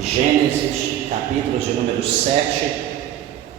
Gênesis, capítulo de número 7,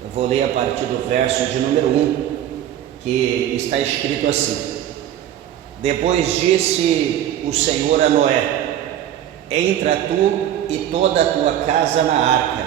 eu vou ler a partir do verso de número 1, que está escrito assim: Depois disse o Senhor a Noé: Entra tu e toda a tua casa na arca,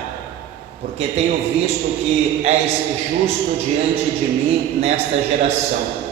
porque tenho visto que és justo diante de mim nesta geração.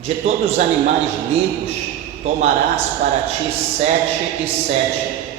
De todos os animais limpos tomarás para ti 7 e 7,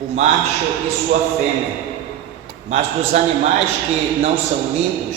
o macho e sua fêmea, mas dos animais que não são limpos,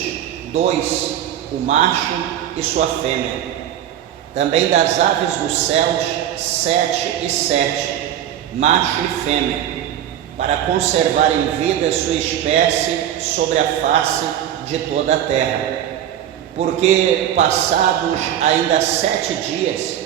2, o macho e sua fêmea. Também das aves dos céus, 7 e 7, macho e fêmea, para conservar em vida sua espécie sobre a face de toda a terra. Porque passados ainda 7 dias,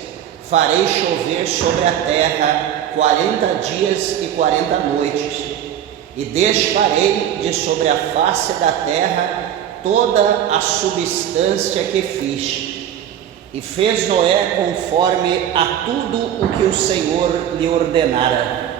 farei chover sobre a terra 40 dias e 40 noites, e desfarei de sobre a face da terra toda a substância que fiz. E fez Noé conforme a tudo o que o Senhor lhe ordenara.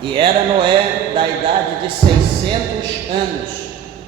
E era Noé da idade de 600 anos,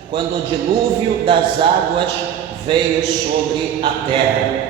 quando o dilúvio das águas veio sobre a terra.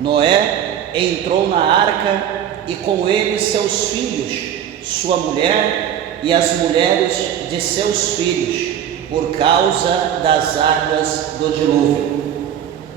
Noé entrou na arca, e com ele seus filhos, sua mulher e as mulheres de seus filhos, por causa das águas do dilúvio.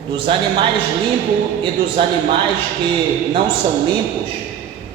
Dos animais limpos e dos animais que não são limpos,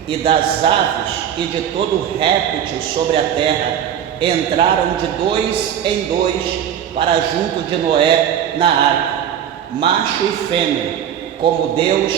e das aves e de todo réptil sobre a terra, entraram de 2 em 2 para junto de Noé na arca, macho e fêmea, como Deus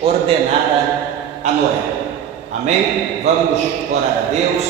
ordenara a Noé. Amém? Vamos orar a Deus.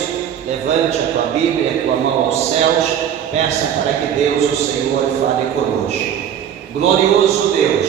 Levante a tua Bíblia e a tua mão aos céus, peça para que Deus, o Senhor, fale conosco. Glorioso Deus,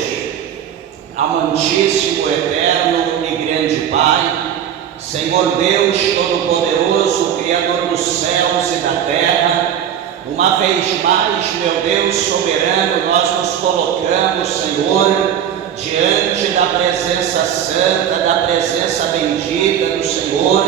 amantíssimo, eterno e grande Pai, Senhor Deus Todo-Poderoso, Criador dos céus e da terra, uma vez mais, meu Deus soberano, nós nos colocamos, Senhor, diante da presença santa, da presença bendita do Senhor,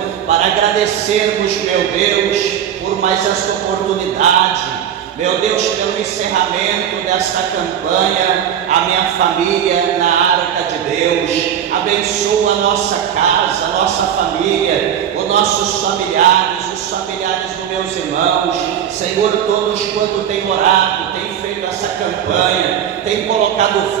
para agradecermos, meu Deus, por mais esta oportunidade, meu Deus, pelo encerramento desta campanha, a minha família na Arca de Deus. Abençoa a nossa casa, a nossa família, os nossos familiares, os familiares dos meus irmãos. Senhor, todos quanto têm orado, têm feito essa campanha, têm colocado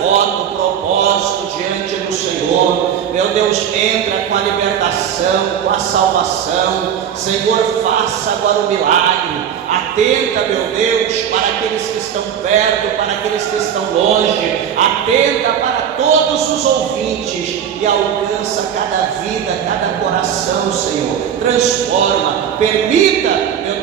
voto, propósito diante do Senhor. Meu Deus, entra com a libertação, com a salvação. Senhor, faça agora o milagre. Atenta, meu Deus, para aqueles que estão perto, para aqueles que estão longe. Atenta para todos os ouvintes e alcança cada vida, cada coração, Senhor. Transforma, permita, meu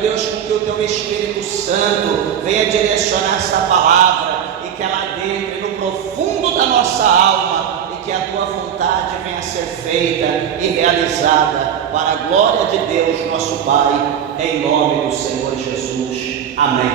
Deus, que o Teu Espírito Santo venha direcionar esta palavra e que ela entre no profundo da nossa alma e que a Tua vontade venha a ser feita e realizada para a glória de Deus, nosso Pai, em nome do Senhor Jesus. Amém.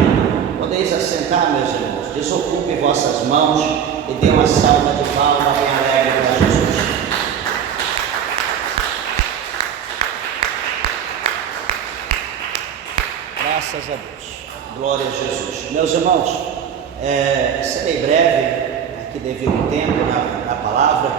Podeis assentar, meus irmãos. Desocupe vossas mãos e dê uma salva de palmas bem alegre para Jesus. Graças a Deus. Glória a Jesus. Meus irmãos, serei breve, aqui devido ao tempo na palavra.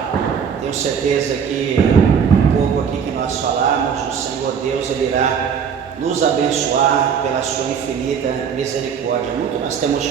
Tenho certeza que um pouco aqui que nós falarmos, o Senhor Deus, Ele irá nos abençoar pela sua infinita misericórdia. Muito nós temos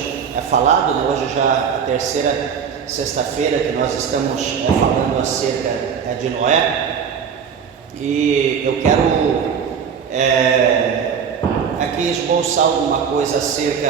falado, né? Hoje já a terceira sexta-feira que nós estamos falando acerca de Noé, e eu quero aqui esboçar alguma coisa acerca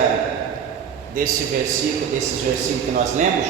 desses versículos que nós lemos,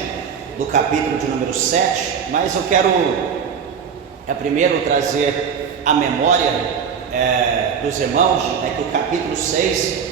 do capítulo de número 7, mas eu quero primeiro trazer a memória dos irmãos, que o capítulo 6,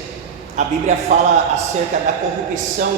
a Bíblia fala acerca da corrupção,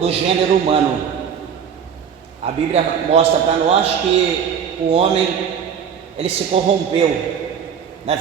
do gênero humano. A Bíblia mostra para nós que o homem, ele se corrompeu,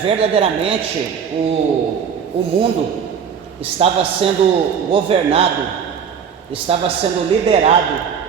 verdadeiramente o mundo estava sendo governado, estava sendo liderado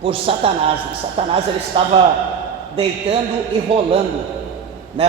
por Satanás. Satanás, ele estava deitando e rolando,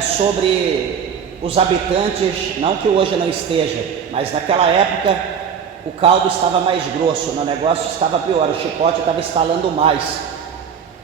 sobre os habitantes, não que hoje não esteja, mas naquela época o caldo estava mais grosso, o negócio estava pior, o chicote estava estalando mais.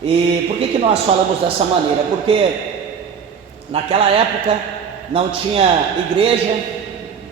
E por que nós falamos dessa maneira? Porque naquela época não tinha igreja,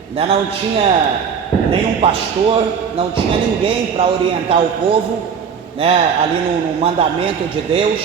né? Não tinha nenhum pastor, não tinha ninguém para orientar o povo, né? Ali no mandamento de Deus,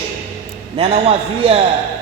né? Não havia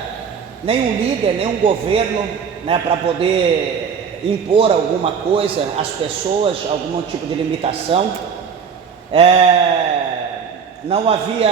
nenhum líder, nenhum governo, né? Para poder impor alguma coisa às pessoas, algum tipo de limitação. Não havia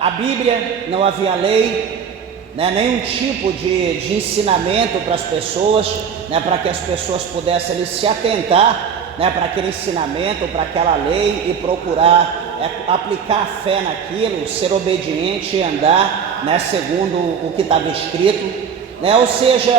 a Bíblia, não havia lei, né? Nenhum tipo de ensinamento para as pessoas, né? Para que as pessoas pudessem ali se atentar, né? Para aquele ensinamento, para aquela lei e procurar aplicar a fé naquilo, ser obediente e andar, né? Segundo o que estava escrito, né? Ou seja,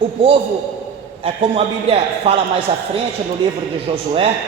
o povo, como a Bíblia fala mais à frente no livro de Josué,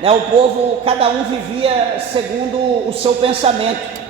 né? O povo, cada um vivia segundo o seu pensamento,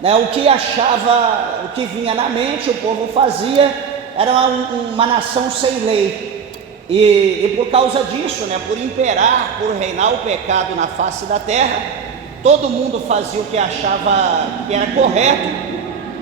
né? O que achava, o que vinha na mente, o povo fazia. Era uma nação sem lei, e por causa disso, né? Por imperar, por reinar o pecado na face da terra, todo mundo fazia o que achava que era correto,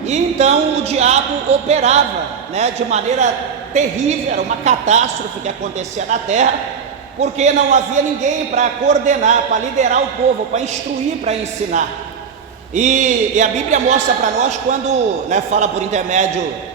e então o diabo operava, né? De maneira terrível. Era uma catástrofe que acontecia na terra, porque não havia ninguém para coordenar, para liderar o povo, para instruir, para ensinar. E a Bíblia mostra para nós, quando, né, fala por intermédio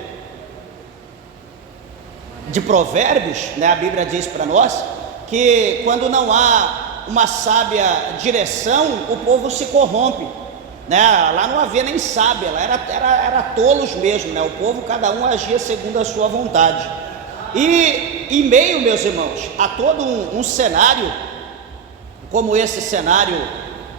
de Provérbios, né, a Bíblia diz para nós que quando não há uma sábia direção, o povo se corrompe, né? Lá não havia nem sábia, lá era tolos mesmo, né? O povo, cada um agia segundo a sua vontade. E em meio, meus irmãos, a todo um cenário como esse cenário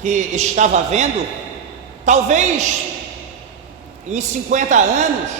que estava havendo, talvez em 50 anos,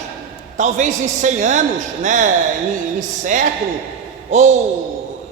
talvez em 100 anos, né, em século, ou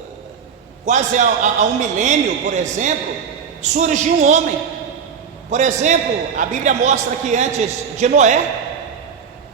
quase a um milênio, por exemplo, surgiu um homem. Por exemplo, a Bíblia mostra que antes de Noé,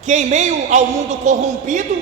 que em meio ao mundo corrompido,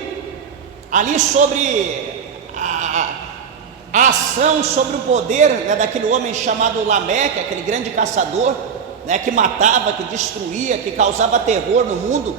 ali sobre a ação, sobre o poder, né, daquele homem chamado Lameque, aquele grande caçador, né, que matava, que destruía, que causava terror no mundo,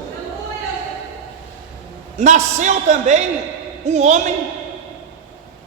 nasceu também um homem,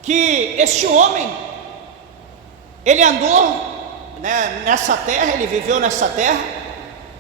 que este homem, ele andou, né, nessa terra, ele viveu nessa terra.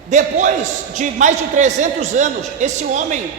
Depois de mais de 300 anos, esse homem,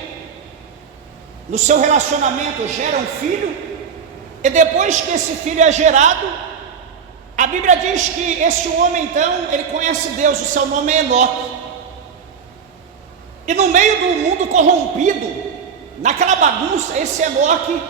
no seu relacionamento, gera um filho, e depois que esse filho é gerado, a Bíblia diz que esse homem, então, ele conhece Deus. O seu nome é Enoque. E no meio do mundo corrompido, naquela bagunça, esse Enoque,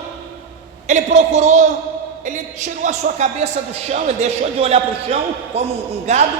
ele procurou, ele tirou a sua cabeça do chão, ele deixou de olhar para o chão como um gado,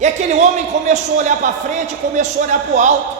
e aquele homem começou a olhar para frente, começou a olhar para o alto,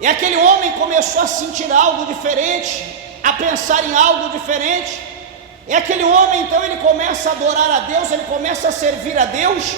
e aquele homem começou a sentir algo diferente, a pensar em algo diferente. E aquele homem, então, ele começa a adorar a Deus, ele começa a servir a Deus,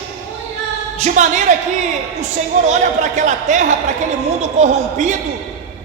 de maneira que o Senhor olha para aquela terra, para aquele mundo corrompido,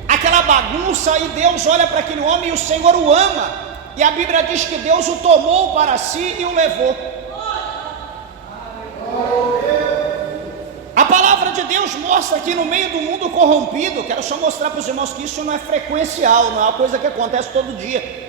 aquela bagunça, e Deus olha para aquele homem e o Senhor o ama, e a Bíblia diz que Deus o tomou para si e o levou. A palavra de Deus mostra que no meio do mundo corrompido, quero só mostrar para os irmãos que isso não é frequencial, não é uma coisa que acontece todo dia.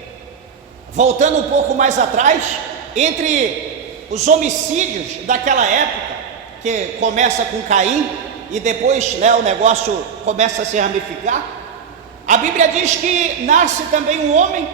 Voltando um pouco mais atrás, entre os homicídios daquela época, que começa com Caim e depois, né, o negócio começa a se ramificar, a Bíblia diz que nasce também um homem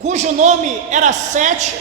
cujo nome era Sete,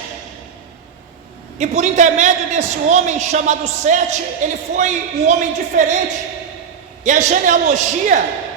e por intermédio desse homem chamado Sete, ele foi um homem diferente. E a genealogia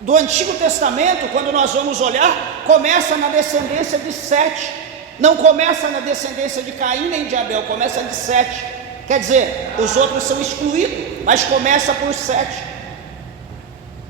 do Antigo Testamento, quando nós vamos olhar, começa na descendência de Sete, não começa na descendência de Caim nem de Abel, começa de Sete. Quer dizer, os outros são excluídos, mas começa por Sete.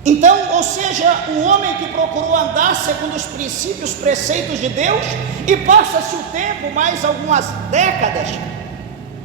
Então, ou seja, um homem que procurou andar segundo os princípios, preceitos de Deus, e passa-se o tempo, mais algumas décadas,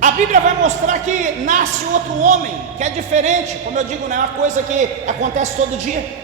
a Bíblia vai mostrar que nasce outro homem, que é diferente. Como eu digo, não é uma coisa que acontece todo dia.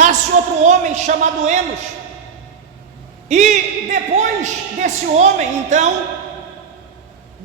nasce outro homem chamado Enos, e depois desse homem, então,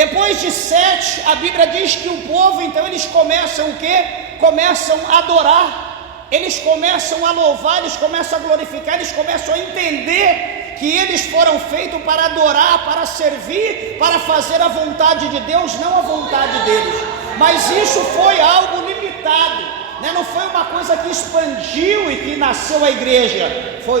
depois de Sete, a Bíblia diz que o povo, então, eles começam o quê? Começam a adorar, eles começam a louvar, eles começam a glorificar, eles começam a entender que eles foram feitos para adorar, para servir, para fazer a vontade de Deus, não a vontade deles. Mas isso foi algo limitado, né? Não foi uma coisa que expandiu e que nasceu a igreja, foi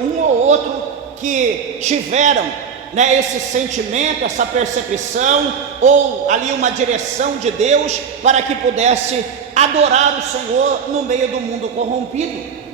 um ou outro que tiveram, né, esse sentimento, essa percepção, ou ali uma direção de Deus, para que pudesse adorar o Senhor no meio do mundo corrompido,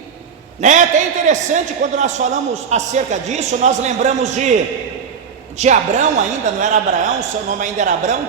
né? Até interessante, quando nós falamos acerca disso, nós lembramos de Abrão, ainda não era Abraão, seu nome ainda era Abrão.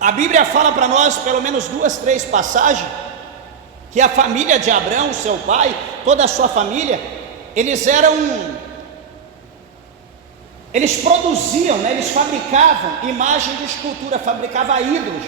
A Bíblia fala para nós, pelo menos 2, 3 passagens, que a família de Abrão, seu pai, toda a sua família, eles produziam, né? Eles fabricavam imagem de escultura, fabricavam ídolos.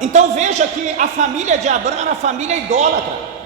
Então veja que a família de Abrão era uma família idólatra.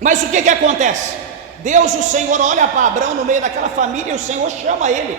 Mas o que acontece? Deus, o Senhor, olha para Abrão no meio daquela família e o Senhor chama ele.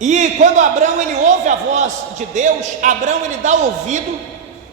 E quando Abrão ele ouve a voz de Deus, Abrão ele dá ouvido,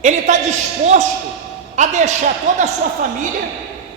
ele está disposto a deixar toda a sua família,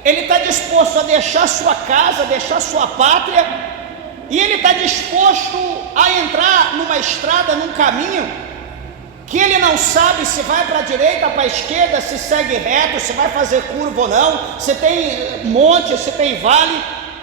ele está disposto a deixar sua casa, deixar sua pátria, e ele está disposto a entrar numa estrada, num caminho que ele não sabe se vai para a direita, para a esquerda, se segue reto, se vai fazer curva ou não, se tem monte, se tem vale.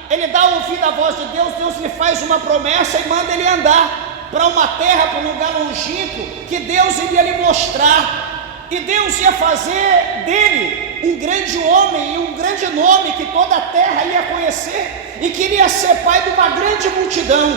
Ele dá ouvido à voz de Deus, Deus lhe faz uma promessa e manda ele andar para uma terra, para um lugar longínquo, que Deus iria lhe mostrar, e Deus ia fazer dele um grande homem e um grande nome que toda a terra ia conhecer, e queria ser pai de uma grande multidão.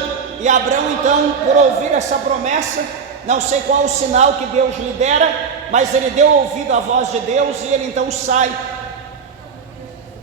E Abrão então, por ouvir essa promessa, não sei qual o sinal que Deus lhe dera, mas ele deu ouvido à voz de Deus, e ele então sai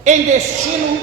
em destino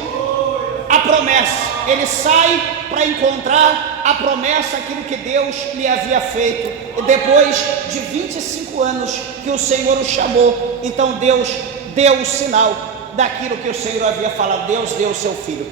à promessa. Ele sai para encontrar a promessa, aquilo que Deus lhe havia feito. E depois de 25 anos que o Senhor o chamou, então Deus deu o sinal daquilo que o Senhor havia falado. Deus deu o seu filho.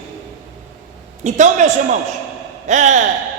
Então, meus irmãos,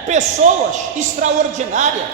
pessoas extraordinárias.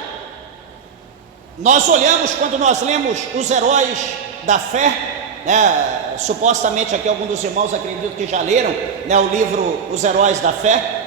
Nós olhamos, quando nós lemos os heróis da fé, né, supostamente aqui alguns dos irmãos acredito que já leram, né, o livro Os Heróis da Fé.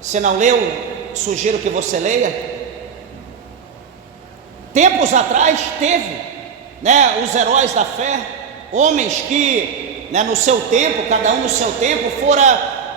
Se não leu, sugiro que você leia. Tempos atrás teve, né, os heróis da fé, homens que, né, no seu tempo, cada um no seu tempo, foram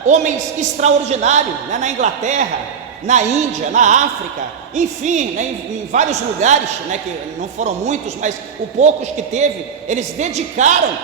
homens extraordinários, né, na Inglaterra, na Índia, na África, enfim, né, em vários lugares, né, que não foram muitos, mas os poucos que teve, eles dedicaram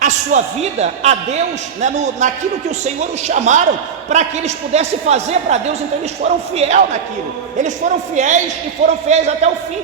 a sua vida a Deus, né, naquilo que o Senhor os chamaram, para que eles pudessem fazer para Deus. Então eles foram fiéis naquilo, eles foram fiéis e foram fiéis até o fim.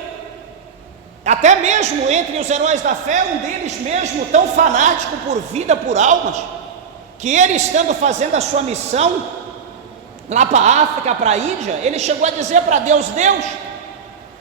Até mesmo entre os heróis da fé, um deles mesmo, tão fanático por vida, por almas, que ele, estando fazendo a sua missão lá para a África, para a Índia, ele chegou a dizer para Deus: Deus,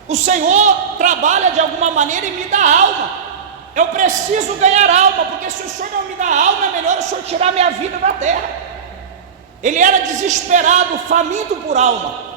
o Senhor trabalha de alguma maneira e me dá alma, eu preciso ganhar alma, porque se o Senhor não me dá alma, é melhor o Senhor tirar minha vida da terra. Ele era desesperado, faminto por alma.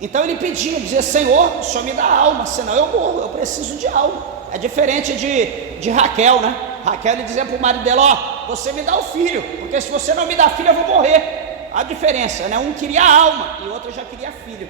Então ele pedia, dizia: Senhor, o Senhor me dá alma, senão eu morro, eu preciso de alma. É diferente de Raquel, né? Raquel, ele dizia para o marido dela: ó, você me dá o filho, porque se você não me dá filho, eu vou morrer. A diferença, né? Um queria alma e o outro já queria filho.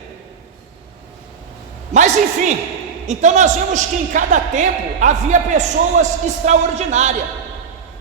Mas enfim, então nós vimos que em cada tempo havia pessoas extraordinárias.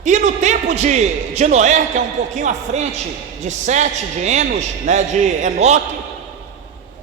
E no tempo de Noé, que é um pouquinho à frente de Sete, de Enos, né, de Enoque,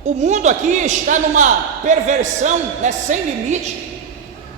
o mundo aqui está numa perversão, né, sem limite.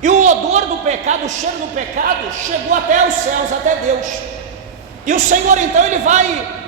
E o odor do pecado, o cheiro do pecado chegou até os céus, até Deus. E o Senhor então ele vai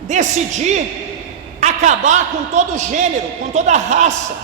decidir acabar com todo gênero, com toda raça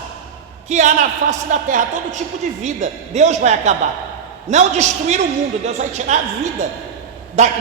que há na face da terra, todo tipo de vida. Deus vai acabar, não destruir o mundo, Deus vai tirar a vida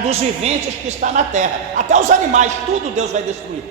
dos viventes que está na terra, até os animais, tudo Deus vai destruir.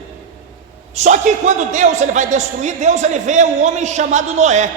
Só que quando Deus ele vai destruir, Deus ele vê um homem chamado Noé.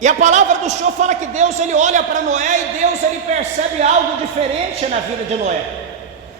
E a palavra do Senhor fala que Deus, ele olha para Noé e Deus, ele percebe algo diferente na vida de Noé.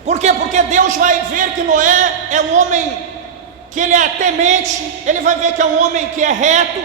Por quê? Porque Deus vai ver que Noé é um homem que ele é temente, ele vai ver que é um homem que é reto,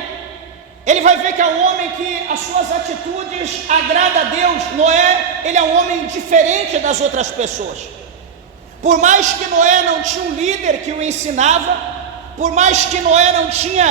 ele vai ver que é um homem que as suas atitudes agradam a Deus. Noé, ele é um homem diferente das outras pessoas. Por mais que Noé não tinha um líder que o ensinava, por mais que Noé não tinha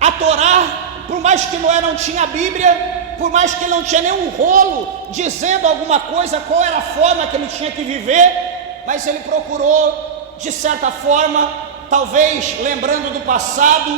a Torá, por mais que Noé não tinha a Bíblia, por mais que ele não tinha nenhum rolo dizendo alguma coisa, qual era a forma que ele tinha que viver, mas ele procurou, de certa forma, talvez lembrando do passado,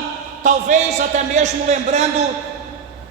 talvez até mesmo lembrando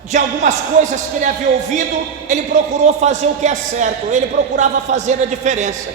de algumas coisas que ele havia ouvido, ele procurou fazer o que é certo, ele procurava fazer a diferença.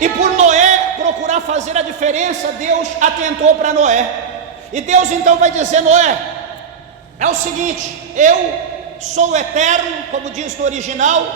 E por Noé procurar fazer a diferença, Deus atentou para Noé. E Deus então vai dizer: Noé, é o seguinte, eu sou o eterno, como diz no original,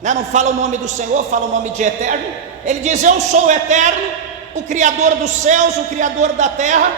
né? Não fala o nome do Senhor, fala o nome de eterno. Ele diz: eu sou o eterno, o Criador dos céus, o Criador da terra.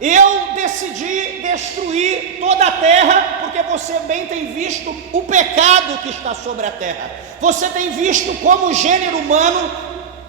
Eu decidi destruir toda a terra, porque você bem tem visto o pecado que está sobre a terra. Você tem visto como o gênero humano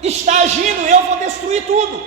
está agindo. Eu vou destruir tudo.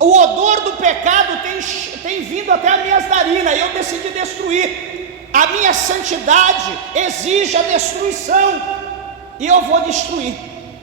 O odor do pecado tem vindo até as minhas narinas, e eu decidi destruir. A minha santidade exige a destruição, e eu vou destruir.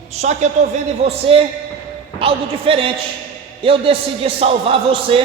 Só que eu estou vendo em você algo diferente. Eu decidi salvar você,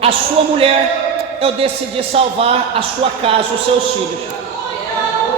a sua mulher, eu decidi salvar a sua casa, os seus filhos.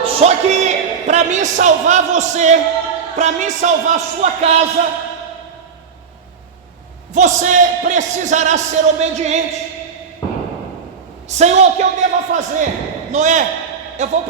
Só que para mim salvar você, para mim salvar a sua casa, você precisará ser obediente. Senhor, o que eu devo fazer? Noé, eu vou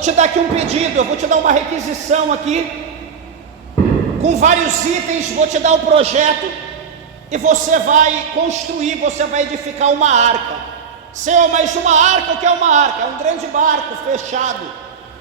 te dar aqui um pedido, eu vou te dar uma requisição aqui, com vários itens, vou te dar um projeto, e você vai construir, você vai edificar uma arca. Senhor, mas uma arca, o que é uma arca? É um grande barco fechado,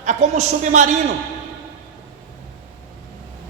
é como um submarino.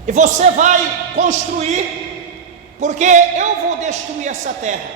E você vai construir, porque eu vou destruir essa terra.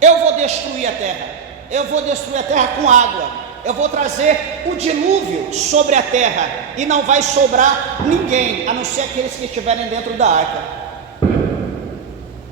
Eu vou destruir a terra. Eu vou destruir a terra com água. Eu vou trazer o dilúvio sobre a terra, e não vai sobrar ninguém, a não ser aqueles que estiverem dentro da arca.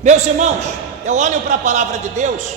Meus irmãos, eu olho para a palavra de Deus.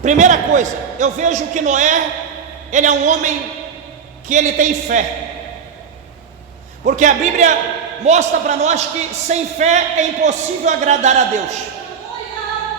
Primeira coisa, eu vejo que Noé, ele é um homem que ele tem fé, porque a Bíblia mostra para nós que sem fé é impossível agradar a Deus.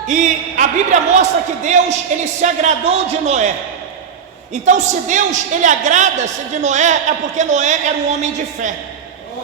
E a Bíblia mostra que Deus, ele se agradou de Noé. Então, se Deus, ele agrada-se de Noé, é porque Noé era um homem de fé.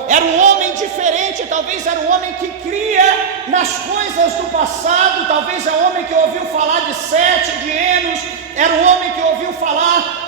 Era um homem diferente, talvez era um homem que cria nas coisas do passado, talvez é um homem que ouviu falar de Sete, de Enos, era um homem que ouviu falar,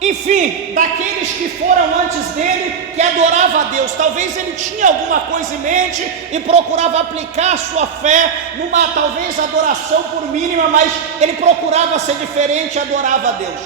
enfim, daqueles que foram antes dele, que adorava a Deus. Talvez ele tinha alguma coisa em mente e procurava aplicar a sua fé numa talvez adoração por mínima, mas ele procurava ser diferente e adorava a Deus.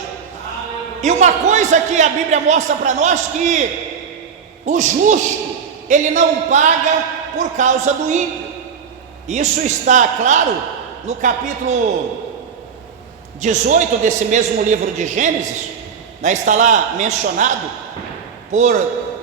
E uma coisa que a Bíblia mostra para nós, que o justo, ele não paga por causa do ímpio. Isso está claro no capítulo 18 desse mesmo livro de Gênesis, né? Está lá mencionado por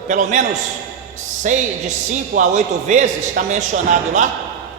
pelo menos 5 a 8 vezes, está mencionado lá,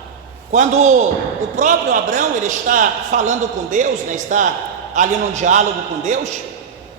quando o próprio Abrão, ele está falando com Deus, né? Está ali num diálogo com Deus,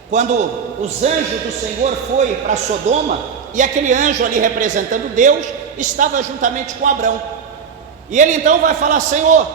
quando os anjos do Senhor foi para Sodoma, e aquele anjo ali representando Deus estava juntamente com Abrão, e ele então vai falar: Senhor,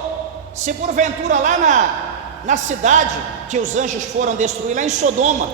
se porventura lá na cidade que os anjos foram destruir, lá em Sodoma,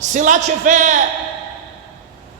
se lá tiver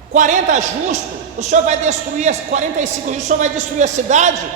40 justos, o Senhor vai destruir 45 justos, o Senhor vai destruir a cidade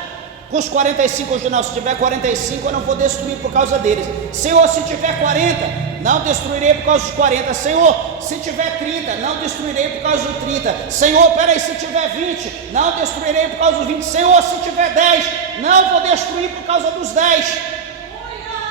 com os 45 justos? Não, se tiver 45 eu não vou destruir por causa deles. Senhor, se tiver 40, não destruirei por causa dos 40. Senhor, se tiver 30, não destruirei por causa dos 30. Senhor, peraí, se tiver 20, não destruirei por causa dos 20. Senhor, se tiver 10, não vou destruir por causa dos 10.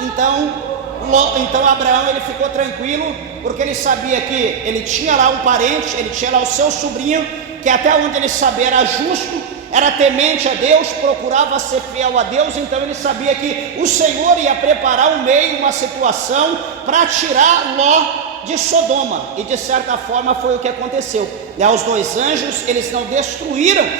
Então Abraão, ele ficou tranquilo, porque ele sabia que ele tinha lá um parente, ele tinha lá o seu sobrinho, que até onde ele sabia era justo, era temente a Deus, procurava ser fiel a Deus, então ele sabia que o Senhor ia preparar um meio, uma situação para tirar Ló de Sodoma, e de certa forma foi o que aconteceu. Os dois anjos, eles não destruíram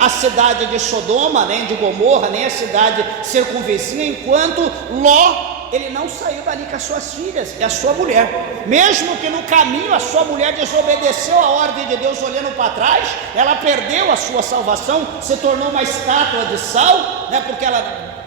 a cidade de Sodoma, nem de Gomorra, nem a cidade circunvizinha, enquanto Ló, ele não saiu dali com as suas filhas e a sua mulher, mesmo que no caminho a sua mulher desobedeceu a ordem de Deus, olhando para trás, ela perdeu a sua salvação, se tornou uma estátua de sal, porque ela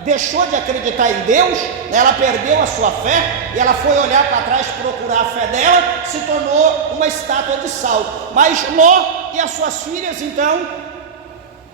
deixou de acreditar em Deus, ela perdeu a sua fé, e ela foi olhar para trás, procurar a fé dela, se tornou uma estátua de sal. Mas Ló e as suas filhas então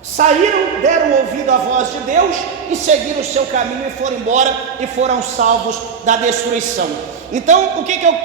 saíram, deram ouvido à voz de Deus e seguiram o seu caminho e foram embora e foram salvos da destruição. Então o que eu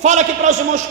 falo aqui para os irmãos?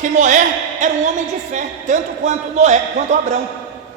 Que Noé era um homem de fé, tanto quanto Abrão.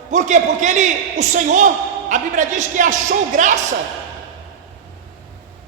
Por quê? Porque o Senhor, a Bíblia diz que achou graça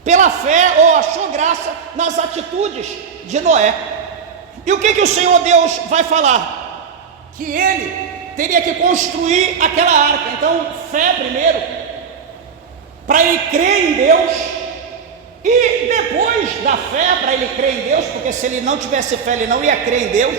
pela fé, ou achou graça nas atitudes de Noé. E o que o Senhor Deus vai falar? Que ele teria que construir aquela arca. Então, fé primeiro, para ele crer em Deus, e depois da fé, para ele crer em Deus, porque se ele não tivesse fé, ele não ia crer em Deus.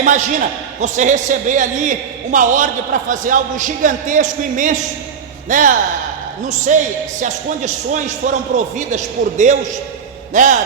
Imagina, você receber ali uma ordem para fazer algo gigantesco, imenso, não sei se as condições foram providas por Deus,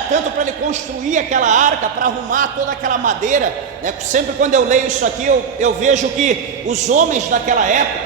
tanto para ele construir aquela arca, para arrumar toda aquela madeira, Sempre quando eu leio isso aqui, eu vejo que os homens daquela época,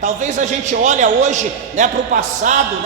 talvez a gente olha hoje, para o passado,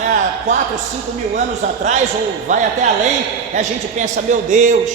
4, 5 mil anos atrás, ou vai até além, a gente pensa, meu Deus,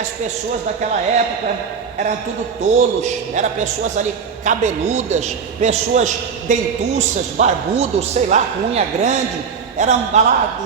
as pessoas daquela época eram tudo tolos, eram pessoas ali cabeludas, pessoas dentuças, barbudos, sei lá, com unha grande, eram lá,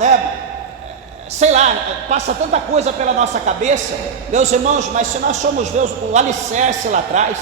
sei lá, passa tanta coisa pela nossa cabeça, meus irmãos. Mas se nós somos ver o alicerce lá atrás,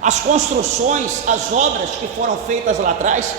as construções, as obras que foram feitas lá atrás,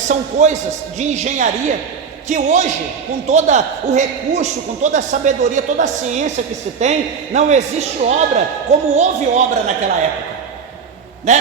são coisas de engenharia, que hoje, com todo o recurso, com toda a sabedoria, toda a ciência que se tem, não existe obra como houve obra naquela época.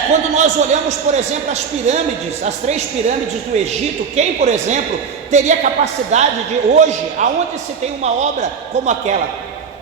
Quando nós olhamos, por exemplo, as pirâmides, as 3 pirâmides do Egito, quem, por exemplo, teria capacidade de hoje, aonde se tem uma obra como aquela?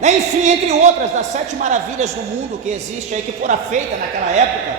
Enfim, entre outras, das 7 maravilhas do mundo que existe aí, que fora feita naquela época,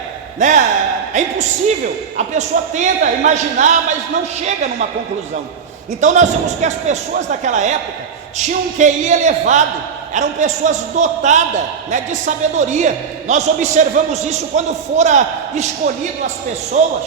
é impossível, a pessoa tenta imaginar, mas não chega numa conclusão. Então nós vemos que as pessoas daquela época tinham um QI elevado, eram pessoas dotadas de sabedoria. Nós observamos isso quando fora escolhido as pessoas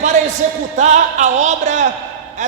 para executar a obra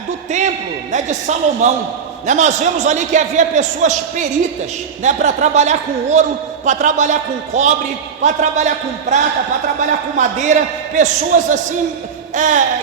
do templo de Salomão. Nós vemos ali que havia pessoas peritas para trabalhar com ouro, para trabalhar com cobre, para trabalhar com prata, para trabalhar com madeira, pessoas assim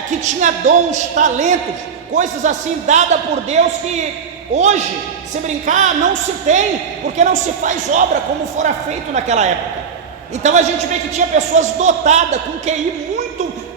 que tinham dons, talentos, coisas assim dadas por Deus, que hoje, se brincar, não se tem, porque não se faz obra como fora feito naquela época. Então a gente vê que tinha pessoas dotadas com QI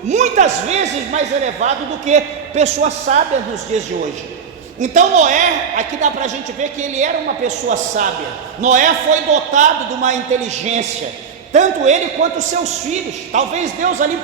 muitas vezes mais elevado do que pessoas sábias nos dias de hoje. Então Noé, aqui dá para a gente ver que ele era uma pessoa sábia. Noé foi dotado de uma inteligência, tanto ele quanto seus filhos. Talvez Deus ali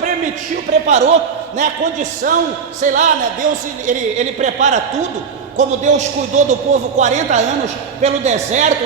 preparou a condição, sei lá, Deus ele prepara tudo, como Deus cuidou do povo 40 anos pelo deserto,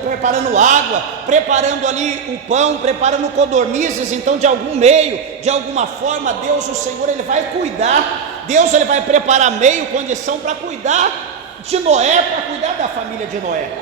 preparando água, preparando ali o pão, preparando codornizes. Então de algum meio, de alguma forma, Deus, o Senhor, ele vai cuidar, Deus ele vai preparar meio, condição para cuidar de Noé, para cuidar da família de Noé.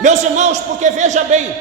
Meus irmãos, porque veja bem,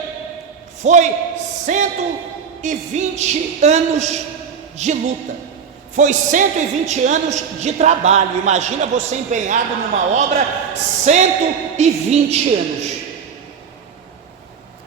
foi 120 anos de luta, foi 120 anos de trabalho. Imagina você empenhado numa obra 120 anos.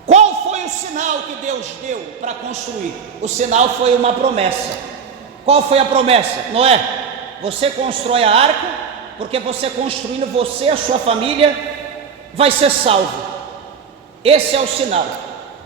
Qual foi o sinal que Deus deu para construir? O sinal foi uma promessa. Qual foi a promessa? Noé, você constrói a arca, porque você construindo, você e a sua família vai ser salvo. Esse é o sinal.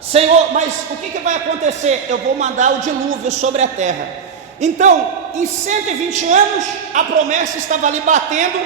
Senhor, mas o que vai acontecer? Eu vou mandar o dilúvio sobre a terra. Então, em 120 anos, a promessa estava ali batendo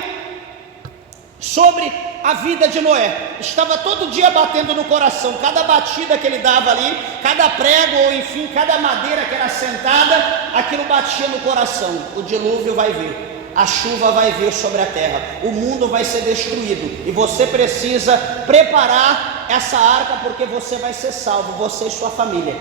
sobre a vida de Noé, estava todo dia batendo no coração. Cada batida que ele dava ali, cada prego, ou enfim, cada madeira que era sentada, aquilo batia no coração. O dilúvio vai vir, a chuva vai vir sobre a terra, o mundo vai ser destruído, e você precisa preparar essa arca, porque você vai ser salvo, você e sua família.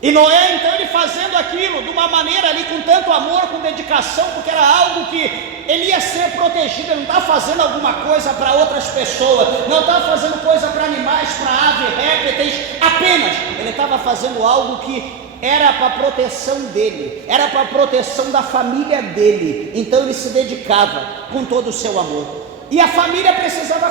E Noé, então, ele fazendo aquilo de uma maneira ali com tanto amor, com dedicação, porque era algo que ele ia ser protegido. Ele não estava fazendo alguma coisa para outras pessoas, não estava fazendo coisa para animais, para aves, répteis, apenas ele estava fazendo algo que era para a proteção dele, era para a proteção da família dele. Então ele se dedicava com todo o seu amor, e a família precisava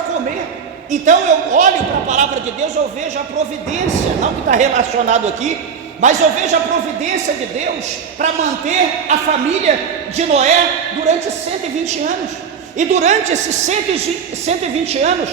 comer. Então eu olho para a palavra de Deus, eu vejo a providência, não que está relacionado aqui, mas eu vejo a providência de Deus para manter a família de Noé durante 120 anos. E durante esses 120 anos,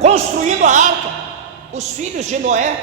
construindo a arca, os filhos de Noé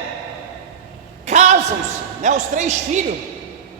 casam-se, né? Os 3 filhos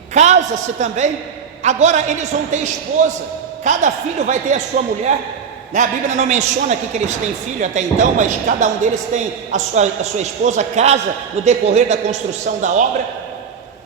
casam-se também. Agora eles vão ter esposa, cada filho vai ter a sua mulher. A Bíblia não menciona aqui que eles têm filho até então, mas cada um deles tem a sua esposa, casa no decorrer da construção da obra.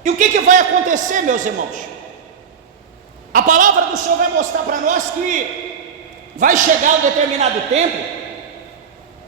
E o que vai acontecer, meus irmãos? A palavra do Senhor vai mostrar para nós que vai chegar um determinado tempo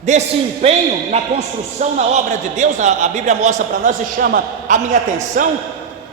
desse empenho na construção, na obra de Deus. A Bíblia mostra para nós e chama a minha atenção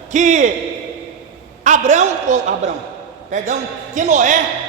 que que Noé,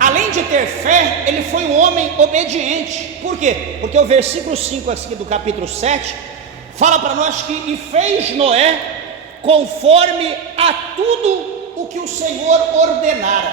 além de ter fé, ele foi um homem obediente. Por quê? Porque o versículo 5 aqui do capítulo 7 fala para nós que e fez Noé conforme a tudo o que o Senhor ordenara.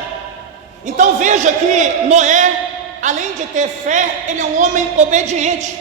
Então veja que Noé, além de ter fé, ele é um homem obediente.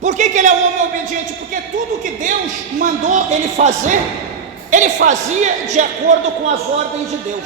Por que ele é um homem obediente? Porque tudo que Deus mandou ele fazer, ele fazia de acordo com as ordens de Deus.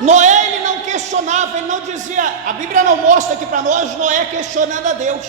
Noé, ele não questionava, ele não dizia, a Bíblia não mostra aqui para nós Noé questionando a Deus.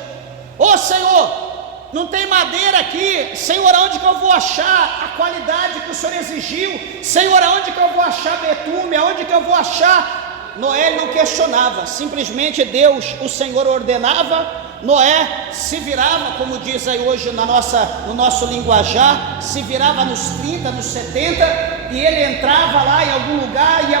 Ô Senhor, não tem madeira aqui, Senhor, aonde que eu vou achar a qualidade que o Senhor exigiu? Senhor, aonde que eu vou achar betume? Aonde que eu vou achar? Noé não questionava, simplesmente Deus, o Senhor ordenava. Noé se virava, como diz aí hoje no nosso linguajar, se virava nos 30, nos 70, e ele entrava lá em algum lugar, ia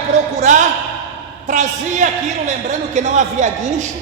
procurar, trazia aquilo, lembrando que não havia guincho,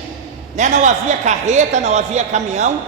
né? Não havia carreta, não havia caminhão,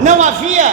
não havia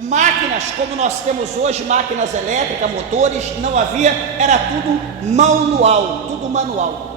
máquinas como nós temos hoje, máquinas elétricas, motores, não havia, era tudo manual, tudo manual.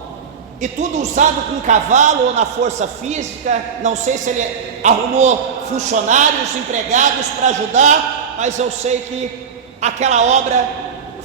E tudo usado com cavalo ou na força física. Não sei se ele arrumou funcionários, empregados para ajudar, mas eu sei que aquela obra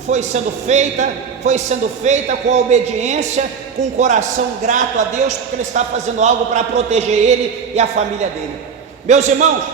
foi sendo feita com a obediência, com o coração grato a Deus, porque ele está fazendo algo para proteger ele e a família dele. Meus irmãos,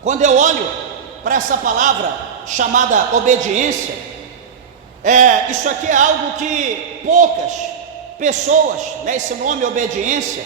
quando eu olho para essa palavra chamada obediência, isso aqui é algo que poucas pessoas, né, esse nome obediência,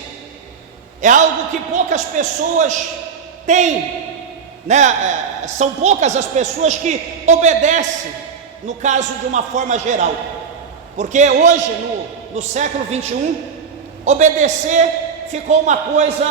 é algo que poucas pessoas têm, né, são poucas as pessoas que obedecem, no caso de uma forma geral, porque hoje, no século 21, obedecer ficou uma coisa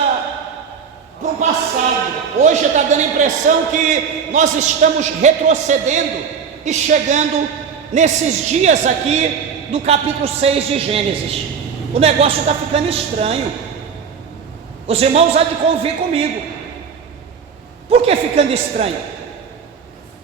para o passado. Hoje está dando a impressão que nós estamos retrocedendo e chegando nesses dias aqui do capítulo 6 de Gênesis. O negócio está ficando estranho. Os irmãos há de convir comigo. Por que ficando estranho?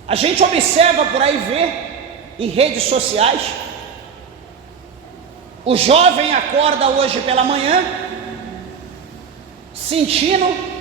A gente observa por aí, vê em redes sociais, o jovem acorda hoje pela manhã sentindo,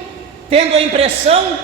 tendo a impressão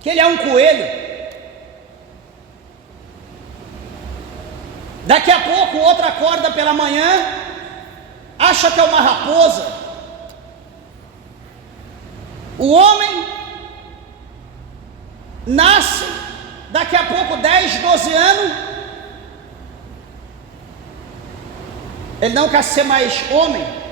que ele é um coelho. Daqui a pouco outra acorda pela manhã, acha que é uma raposa. O homem nasce, daqui a pouco 10, 12 anos, ele não quer ser mais homem,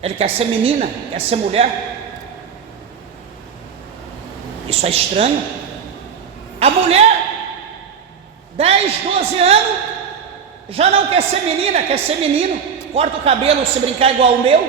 ele quer ser menina, quer ser mulher. Isso é estranho. A mulher, 10, 12 anos, já não quer ser menina, quer ser menino. corta o cabelo se brincar igual o meu,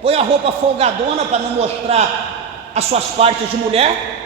põe a roupa folgadona para não mostrar as suas partes de mulher,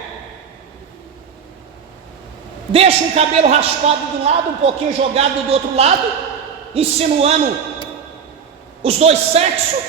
deixa um cabelo raspado de um lado, um pouquinho jogado do outro lado, insinuando os dois sexos.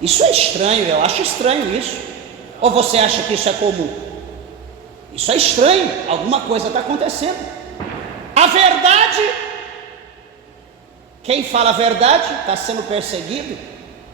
Isso é estranho, eu acho estranho isso. Ou você acha que isso é comum? Isso é estranho, alguma coisa está acontecendo. A verdade, quem fala a verdade está sendo perseguido,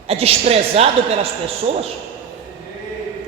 é desprezado pelas pessoas.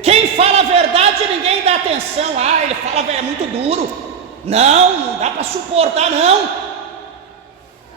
Quem fala a verdade ninguém dá atenção. Ele fala, é muito duro, não dá para suportar não.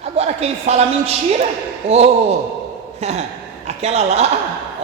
Agora quem fala mentira, aquela lá,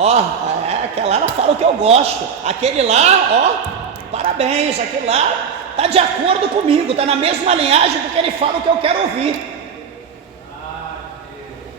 aquela lá fala o que eu gosto, aquele lá, parabéns, aquele lá está de acordo comigo, está na mesma linhagem, porque ele fala o que eu quero ouvir.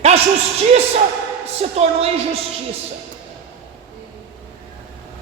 A justiça se tornou injustiça.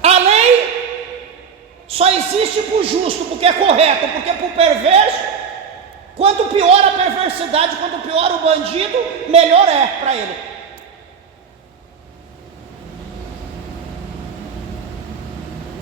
A lei só existe para o justo, porque é correto, porque para o perverso, quanto pior a perversidade, quanto pior o bandido, melhor é para ele.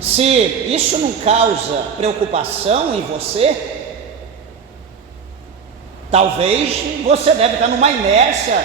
Se isso não causa preocupação em você, talvez você deve estar numa inércia,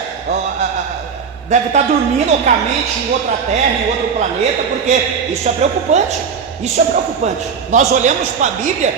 deve estar dormindo loucamente em outra terra, em outro planeta, porque isso é preocupante. Isso é preocupante. Nós olhamos para a Bíblia,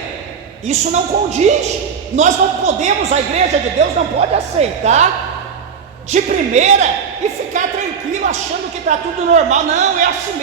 isso não condiz. Nós não podemos, a igreja de Deus não pode aceitar de primeira e ficar tranquilo achando que está tudo normal. Não, é assim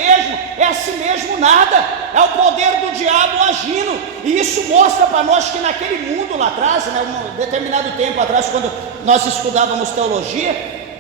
mesmo nada. É o poder do diabo agindo. E isso mostra para nós que naquele mundo lá atrás, um determinado tempo atrás, quando nós estudávamos teologia,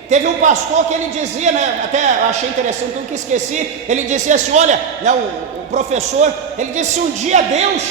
teve um pastor que ele dizia, até achei interessante, nunca esqueci, ele dizia assim, olha, o professor, ele disse, um dia Deus,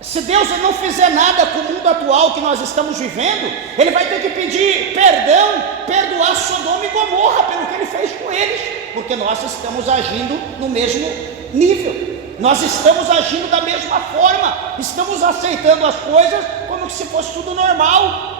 se Deus não fizer nada com o mundo atual que nós estamos vivendo, ele vai ter que pedir perdão, perdoar Sodoma e Gomorra pelo que ele fez com eles, porque nós estamos agindo no mesmo nível, nós estamos agindo da mesma forma, estamos aceitando as coisas como se fosse tudo normal.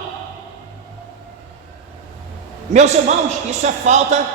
Meus irmãos, isso é falta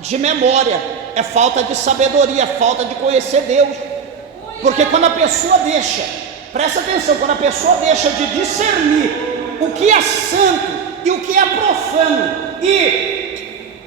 de memória, é falta de sabedoria, é falta de conhecer Deus, porque quando a pessoa deixa, presta atenção, quando a pessoa deixa de discernir o que é santo e o que é profano, e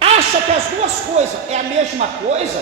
acha que as duas coisas é a mesma coisa,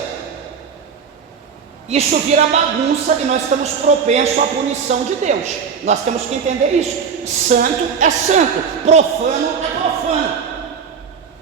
isso vira bagunça e nós estamos propensos à punição de Deus. Nós temos que entender isso. Santo é santo, profano é profano,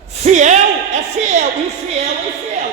fiel é fiel, infiel é infiel.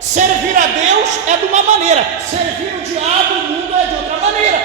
Servir a Deus é de uma maneira, servir o diabo, o mundo, é de outra maneira.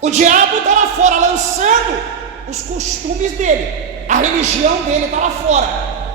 O diabo está lá fora lançando os costumes dele, a religião dele está lá fora.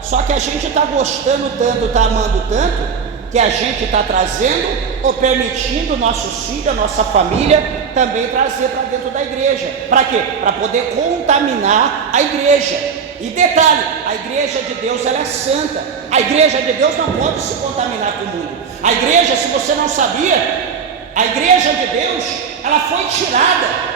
Só que a gente está gostando tanto, está amando tanto, que a gente está trazendo ou permitindo nossos filhos, a nossa família também trazer para dentro da igreja. Para quê? Para poder contaminar a igreja. E detalhe, a igreja de Deus ela é santa. A igreja de Deus não pode se contaminar com o mundo. A igreja, se você não sabia, a igreja de Deus ela foi tirada,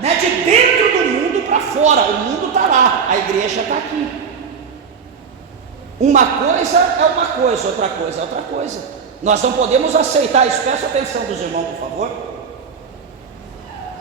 de dentro do mundo para fora. O mundo está lá, a igreja está aqui. Uma coisa é uma coisa, outra coisa é outra coisa. Nós não podemos aceitar isso. Peço atenção dos irmãos, por favor.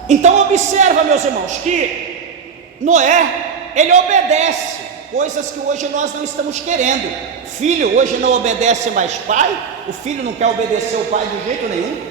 Então observa, meus irmãos, que Noé, ele obedece coisas que hoje nós não estamos querendo. Filho hoje não obedece mais pai, o filho não quer obedecer o pai de jeito nenhum.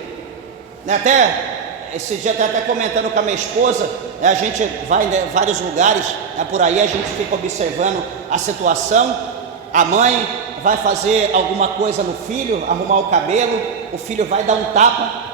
Até esse dia até comentando com a minha esposa, a gente vai em vários lugares, por aí a gente fica observando a situação. A mãe vai fazer alguma coisa no filho, arrumar o cabelo, o filho vai dar um tapa.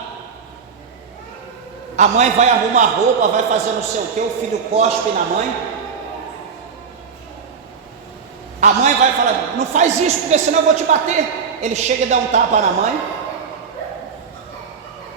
A mãe vai arrumar roupa, vai fazer não sei o que, o filho cospe na mãe. A mãe vai falar, não faz isso, porque senão eu vou te bater. Ele chega e dá um tapa na mãe.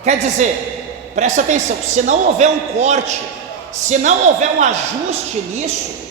Quer dizer, presta atenção, se não houver um corte, se não houver um ajuste nisso,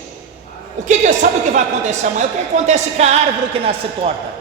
sabe o que vai acontecer amanhã? O que acontece com a árvore que nasce torta?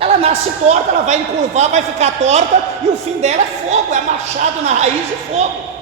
Ela nasce torta, ela vai encurvar, vai ficar torta, e o fim dela é fogo, é machado na raiz e fogo.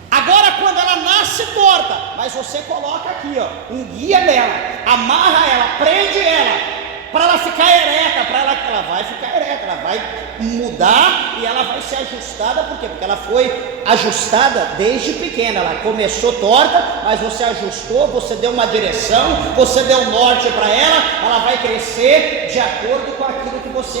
Agora, quando ela nasce torta, mas você coloca aqui, ó, um guia nela, amarra ela, prende ela, para ela ficar ereta, ela vai ficar ereta, ela vai mudar e ela vai ser ajustada. Por quê? Porque ela foi ajustada desde pequena. Ela começou torta, mas você ajustou, você deu uma direção, você deu um norte para ela vai crescer de acordo com aquilo que você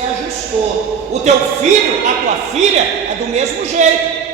ajustou. O teu filho, a tua filha, é do mesmo jeito.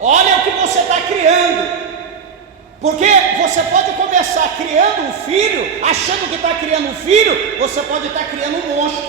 Olha o que você está criando. Porque você pode começar criando um filho, achando que está criando um filho, você pode estar criando um monstro,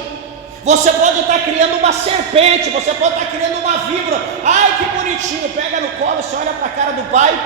você pode estar criando uma serpente, você pode estar criando uma víbora. Ai, que bonitinho, pega no colo, você olha para a cara do pai,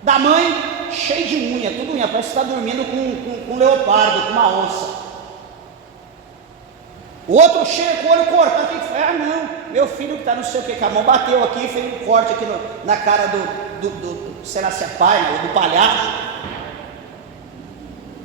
da mãe, cheio de unha, tudo unha, parece que está dormindo com um leopardo, com uma onça. O outro chega com o olho cortado, tem que falar, ah não, meu filho que está não sei o que, com a mão bateu aqui, fez um corte aqui na cara do sei lá se é pai ou do palhaço.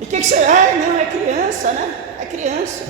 E o que você, não, é criança, né? É criança.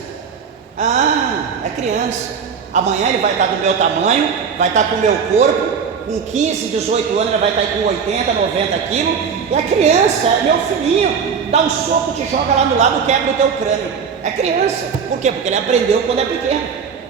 É criança. Amanhã ele vai estar do meu tamanho, vai estar com o meu corpo, com 15, 18 anos ele vai estar com 80, 90 quilos, e é criança, é meu filhinho, dá um soco, te joga lá do lado, quebra o teu crânio. É criança. Por quê? Porque ele aprendeu quando é pequeno,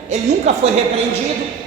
ele nunca foi repreendido,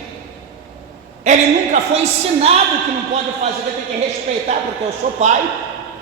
ele nunca foi ensinado que não pode fazer, ele tem que respeitar, porque eu sou pai.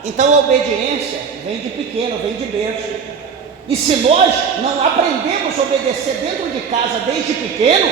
Então a obediência vem de pequeno, vem de berço. E se nós não aprendemos a obedecer dentro de casa desde pequeno,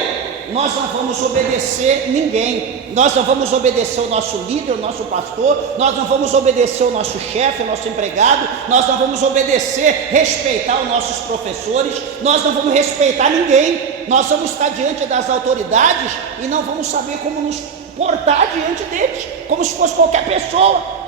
nós não vamos obedecer ninguém. Nós não vamos obedecer o nosso líder, o nosso pastor, nós não vamos obedecer o nosso chefe, o nosso empregado, nós não vamos obedecer, respeitar os nossos professores, nós não vamos respeitar ninguém. Nós vamos estar diante das autoridades e não vamos saber como nos portar diante deles, como se fosse qualquer pessoa.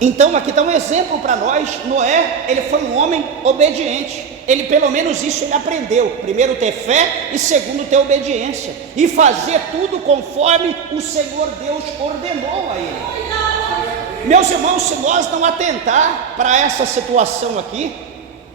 Então aqui está um exemplo para nós. Noé, ele foi um homem obediente. Ele, pelo menos isso ele aprendeu: primeiro ter fé e segundo ter obediência, e fazer tudo conforme o Senhor Deus ordenou a ele. Meus irmãos, se nós não atentar para essa situação aqui,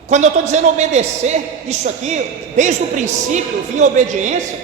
quando eu estou dizendo obedecer, isso aqui, desde o princípio, vinha obediência,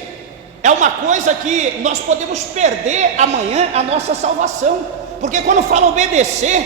é uma coisa que nós podemos perder amanhã a nossa salvação. Porque quando fala obedecer,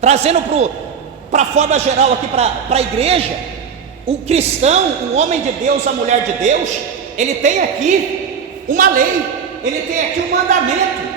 trazendo para a forma geral aqui para a igreja, o cristão, o homem de Deus, a mulher de Deus, ele tem aqui uma lei, ele tem aqui um mandamento,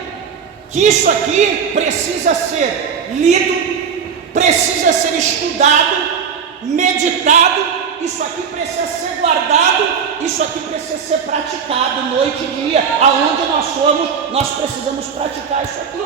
que isso aqui precisa ser lido, precisa ser estudado, meditado, isso aqui precisa ser guardado, isso aqui precisa ser praticado noite e dia. Aonde nós somos, nós precisamos praticar isso aqui.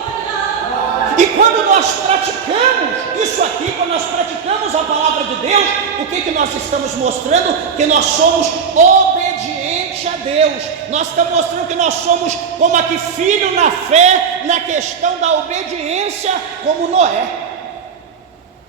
E quando nós praticamos isso aqui, quando nós praticamos a palavra de Deus, o que nós estamos mostrando? Que nós somos obedientes a Deus. Nós estamos mostrando que nós somos como aqui filho na fé, na questão da obediência, como Noé.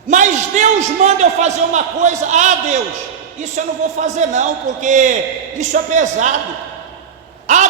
Mas Deus manda eu fazer uma coisa. Deus, isso eu não vou fazer não, porque isso é pesado.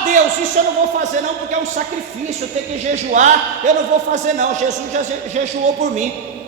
Deus, isso eu não vou fazer não, porque é um sacrifício, tem que jejuar, eu não vou fazer não. Jesus já jejuou por mim.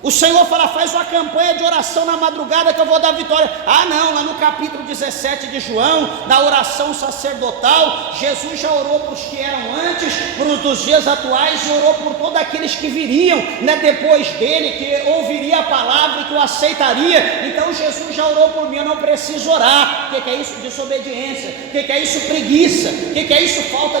O Senhor fala, faz uma campanha de oração na madrugada que eu vou dar vitória. Não, lá no capítulo 17 de João, na oração sacerdotal, Jesus já orou para os que eram antes, para os dos dias atuais, e orou por todos aqueles que viriam, depois dele, que ouviria a palavra e que o aceitaria. Então Jesus já orou por mim, eu não preciso orar. O que é isso? Desobediência. O que é isso? Preguiça. O que é isso? Falta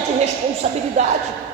de responsabilidade.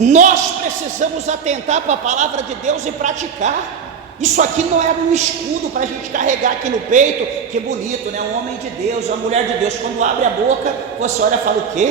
Nós precisamos atentar para a palavra de Deus e praticar. Isso aqui não é um escudo para a gente carregar aqui no peito. Que bonito, né? Um homem de Deus, uma mulher de Deus. Quando abre a boca, você olha e fala o quê?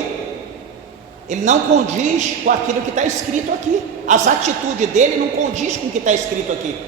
Ele não condiz com aquilo que está escrito aqui. As atitudes dele não condiz com o que está escrito aqui.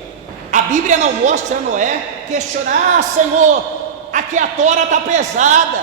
A Bíblia não mostra Noé questionar: Senhor, aqui a tora está pesada,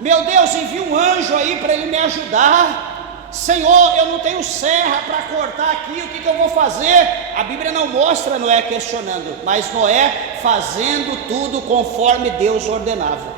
meu Deus, envia um anjo aí para ele me ajudar. Senhor, eu não tenho serra para cortar aqui, o que eu vou fazer? A Bíblia não mostra Noé questionando, mas Noé fazendo tudo conforme Deus ordenava.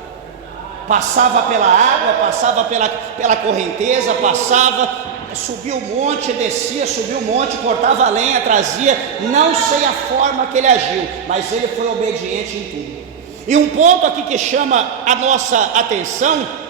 Passava pela água, passava pela correnteza, subia o monte, descia, subia o monte, cortava a lenha, trazia. Não sei a forma que ele agiu, mas ele foi obediente em tudo. E um ponto aqui que chama a nossa atenção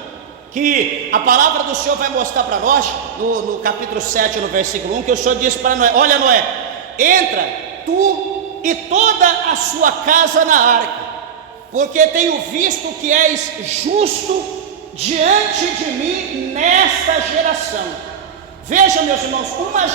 que a palavra do Senhor vai mostrar para nós, no capítulo 7, no versículo 1, que o Senhor disse para Noé: olha, Noé, entra tu e toda a sua casa na arca, porque tenho visto que és justo diante de mim nesta geração. Veja, meus irmãos, uma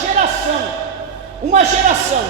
geração,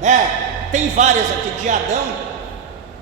né? Tem várias aqui, de Adão,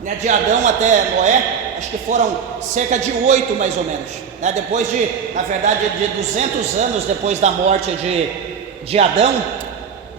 né? De Adão até Noé, acho que foram cerca de 8 mais ou menos, né? Depois na verdade, de 200 anos depois da morte de Adão,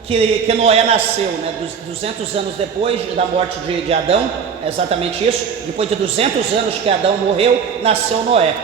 que Noé nasceu, né? 200 anos depois da morte de Adão, é exatamente isso. Depois de 200 anos que Adão morreu, nasceu Noé.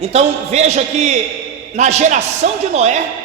Então veja que na geração de Noé,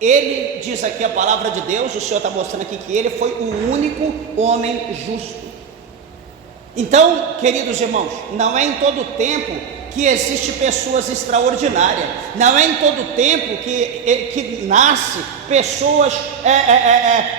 ele, diz aqui a palavra de Deus, o Senhor está mostrando aqui que ele foi o único homem justo. Então, queridos irmãos, não é em todo tempo que existe pessoas extraordinárias, não é em todo tempo que nasce pessoas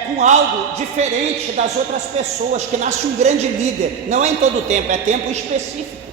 com algo diferente das outras pessoas, que nasce um grande líder. Não é em todo tempo, é tempo específico.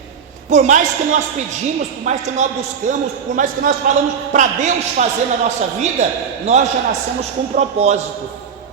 Por mais que nós pedimos, por mais que nós buscamos, por mais que nós falamos para Deus fazer na nossa vida, nós já nascemos com um propósito.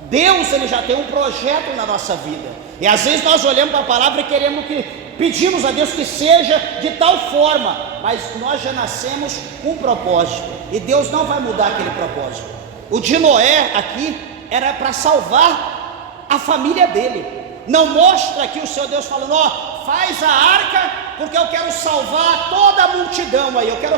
Deus, ele já tem um projeto na nossa vida, e às vezes nós olhamos para a palavra e pedimos a Deus que seja de tal forma, mas nós já nascemos com um propósito, e Deus não vai mudar aquele propósito. O de Noé aqui era para salvar a família dele. Não mostra aqui o Senhor Deus falando: ó, faz a arca, porque eu quero salvar toda a multidão aí, eu quero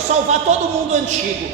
salvar todo mundo antigo.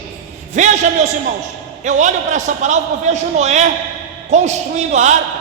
Veja, meus irmãos, eu olho para essa palavra, eu vejo Noé construindo a arca.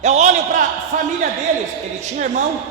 Eu olho para a família deles. Ele tinha irmão,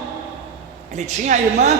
ele tinha irmã,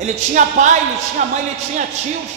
ele tinha pai, ele tinha mãe, ele tinha tios,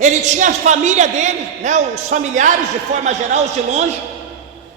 ele tinha a família dele, né, os familiares de forma geral, os de longe,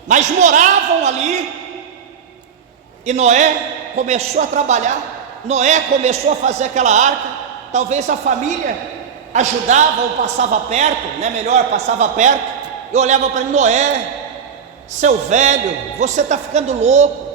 mas moravam ali. E Noé começou a trabalhar, Noé começou a fazer aquela arca. Talvez a família ajudava ou passava perto, né, melhor, passava perto, e olhava para ele: Noé, seu velho, você está ficando louco.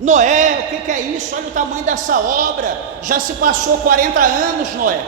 Noé, o que é isso? Olha o tamanho dessa obra, já se passou 40 anos, Noé.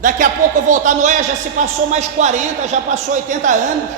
Daqui a pouco eu voltar, Noé, já se passou mais 40, já passou 80 anos.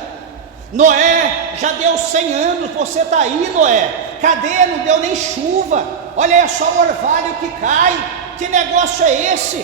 Noé, já deu 100 anos, você está aí, Noé. Cadê? Não deu nem chuva. Olha, é só o orvalho que cai. Que negócio é esse?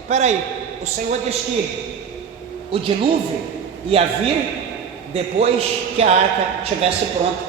Espera aí, o Senhor disse que o dilúvio ia vir depois que a arca estivesse pronta.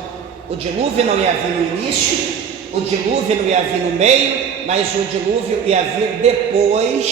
O dilúvio não ia vir no início, o dilúvio não ia vir no meio, mas o dilúvio ia vir depois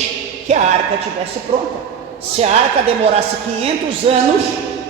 que a arca estivesse pronta. Se a arca demorasse 500 anos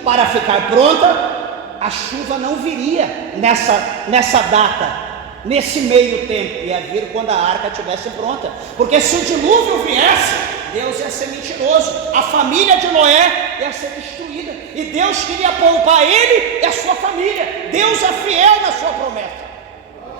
para ficar pronta, a chuva não viria nessa data, nesse meio tempo. Ia vir quando a arca estivesse pronta, porque se o dilúvio viesse, Deus ia ser mentiroso, a família de Noé ia ser destruída, e Deus queria poupar ele e a sua família. Deus é fiel na sua promessa.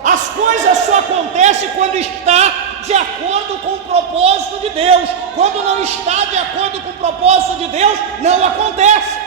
As coisas só acontecem quando está de acordo com o propósito de Deus. Quando não está de acordo com o propósito de Deus, não acontece.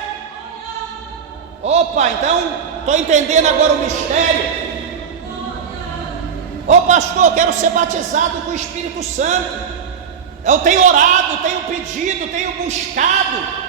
Opa, então estou entendendo agora o mistério. Ô pastor, eu quero ser batizado com o Espírito Santo. Eu tenho orado, tenho pedido, tenho buscado,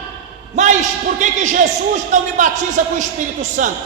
mas por que Jesus não me batiza com o Espírito Santo?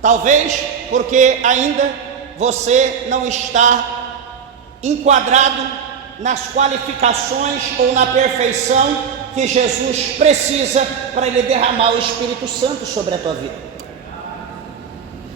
Talvez porque ainda você não está enquadrado nas qualificações ou na perfeição que Jesus precisa para ele derramar o Espírito Santo sobre a tua vida.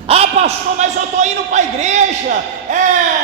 Ah, pastor, mas eu estou indo para a igreja,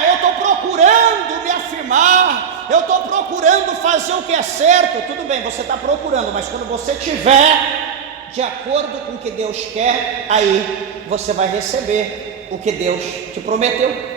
eu estou procurando me afirmar, eu estou procurando fazer o que é certo. Tudo bem, você está procurando, mas quando você estiver de acordo com o que Deus quer, aí você vai receber o que Deus te prometeu.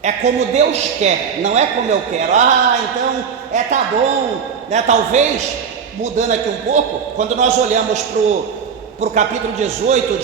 É como Deus quer, não é como eu quero. Ah, então tá bom, né? Talvez, mudando aqui um pouco, quando nós olhamos para o capítulo 18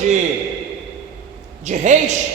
de Reis,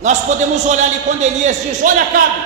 nós podemos olhar ali quando Elias diz: olha, Acabe,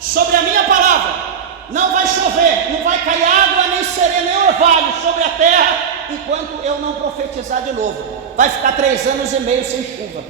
sobre a minha palavra não vai chover, não vai cair água, nem sereno, nem orvalho sobre a terra, enquanto eu não profetizar de novo. Vai ficar 3 anos e meio sem chuva.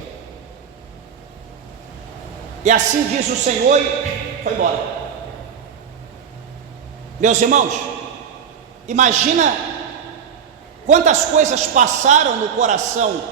E assim diz o Senhor, e foi embora. Meus irmãos, imagina quantas coisas passaram no coração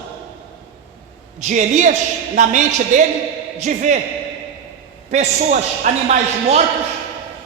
de Elias, na mente dele, de ver pessoas, animais mortos,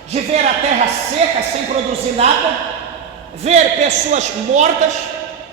de ver a terra seca sem produzir nada, ver pessoas mortas,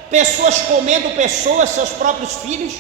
pessoas comendo pessoas, seus próprios filhos,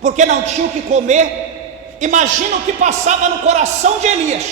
porque não tinham o que comer. Imagina o que passava no coração de Elias.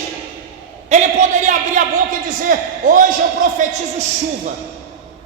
Ele poderia abrir a boca e dizer: hoje eu profetizo chuva.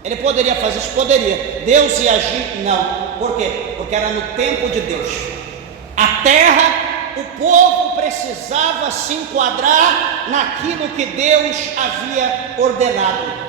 Ele poderia fazer isso? Poderia. Deus ia agir? Não. Por quê? Porque era no tempo de Deus. A terra, o povo precisava se enquadrar naquilo que Deus havia ordenado.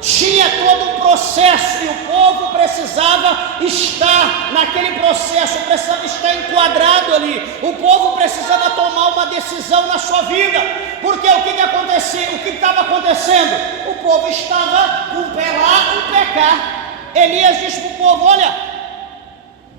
Tinha todo um processo e o povo precisava estar naquele processo, precisava estar enquadrado ali. O povo precisava tomar uma decisão na sua vida, porque o que acontecia? O que estava acontecendo? O povo estava com um pé lá, um pé cá. Elias disse para o povo: olha,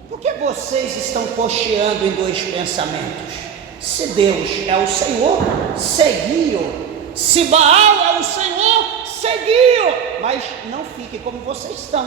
por que vocês estão cocheando em dois pensamentos? Se Deus é o Senhor, segui-o. Se Baal é o Senhor, segui-o, mas não fique como vocês estão.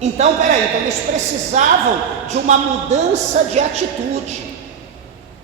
Então, então eles precisavam de uma mudança de atitude.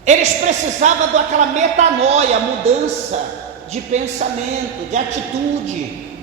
Eles precisavam daquela metanoia, mudança de pensamento, de atitude.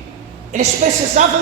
Eles precisavam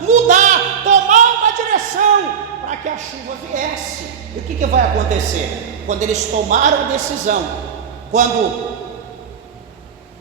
mudar, tomar uma direção para que a chuva viesse. E o que vai acontecer? Quando eles tomaram a decisão, quando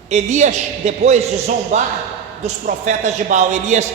Elias, depois de zombar dos profetas de Baal, Elias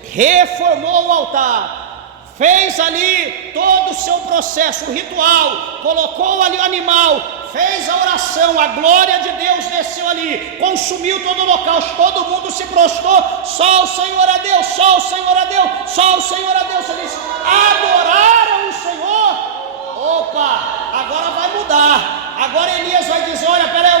reformou o altar, fez ali todo o seu processo, o ritual, colocou ali o animal, fez a oração, a glória de Deus desceu ali, consumiu todo o holocausto, todo mundo se prostrou, só o Senhor é Deus, só o Senhor é Deus, só o Senhor é Deus. Eles adoraram o Senhor. Opa, agora vai mudar. Agora Elias vai dizer: olha, peraí,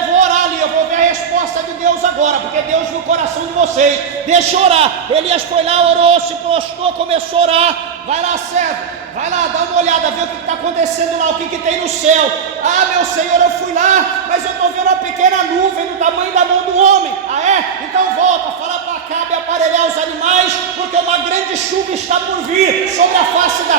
eu vou orar ali, eu vou ver a resposta de Deus agora, porque Deus viu o coração de vocês, deixa eu orar. Elias foi lá, orou, se prostrou, começou a orar. Vai lá, servo, vai lá, dá uma olhada, vê o que está acontecendo lá, o que tem no céu. Ah, meu Senhor, eu fui lá, mas eu estou vendo uma pequena nuvem do tamanho da mão do homem. Ah, é? Então volta, fala para Acabe aparelhar os animais, porque uma grande chuva está por vir sobre a face da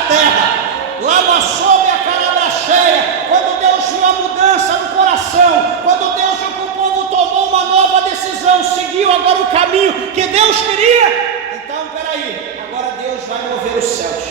terra. Lava sobre a canadra cheia. Quando Deus viu a mudança no coração, quando Deus viu que o povo tomou uma nova decisão, seguiu agora o caminho que Deus queria, então peraí, agora Deus vai mover os céus.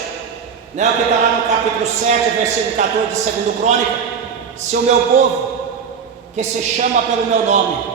Não é o que está lá no capítulo 7, versículo 14 de 2 Crônica: se o meu povo, que se chama pelo meu nome,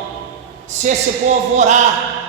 se esse povo orar,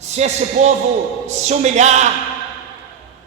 se esse povo se humilhar,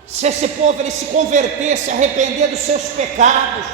se esse povo ele se converter, se arrepender dos seus pecados,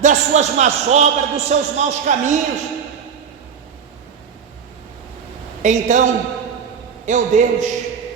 das suas más obras, dos seus maus caminhos, então eu, Deus,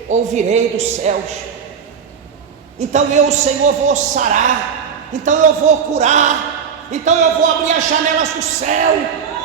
ouvirei dos céus. Então eu, o Senhor, vou sarar. Então eu vou curar. Então eu vou abrir as janelas do céu.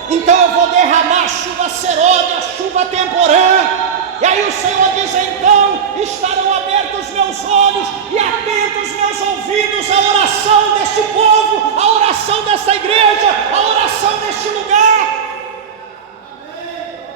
Então eu vou derramar a chuva serôdia, a chuva temporã. E aí o Senhor diz: então estarão abertos os meus olhos e atentos os meus ouvidos à oração deste povo, à oração desta igreja, à oração deste lugar.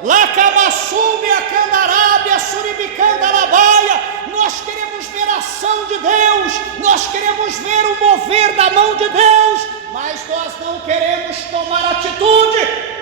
Lacamassúbia, Candarábia, Suribicandalabaia. Nós queremos ver a ação de Deus, nós queremos ver o mover da mão de Deus, mas nós não queremos tomar atitude.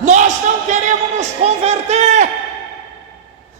Nós não queremos nos converter,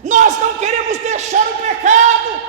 nós não queremos deixar o pecado,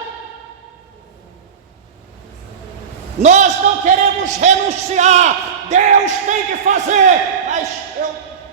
nós não queremos renunciar. Deus tem que fazer, mas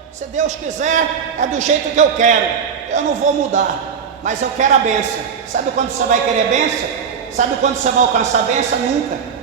se Deus quiser, é do jeito que eu quero, eu não vou mudar, mas eu quero a bênção. Sabe quando você vai querer bênção? Sabe quando você vai alcançar a bênção? Nunca.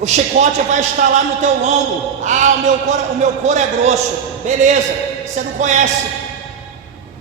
O chicote vai estar lá no teu lombo. Ah, o meu couro é grosso. Beleza, você não conhece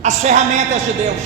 as ferramentas de Deus.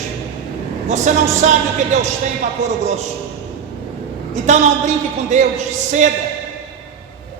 Você não sabe o que Deus tem para couro grosso. Então não brinque com Deus, ceda,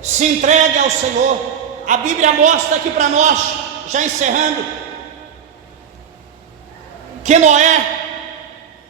se entregue ao Senhor. A Bíblia mostra aqui para nós, já encerrando, que Noé,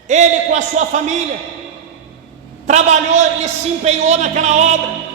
ele com a sua família, trabalhou, ele se empenhou naquela obra.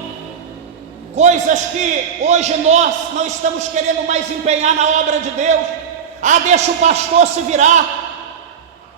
coisas que hoje nós não estamos querendo mais empenhar na obra de Deus. Deixa o pastor se virar,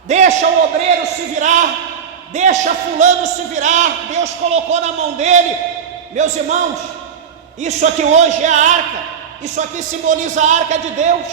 deixa o obreiro se virar, deixa fulano se virar, Deus colocou na mão dele. Meus irmãos, isso aqui hoje é a arca, isso aqui simboliza a arca de Deus.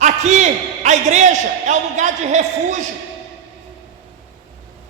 Aqui a igreja é o lugar de refúgio,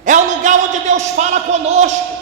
é o lugar onde Deus fala conosco,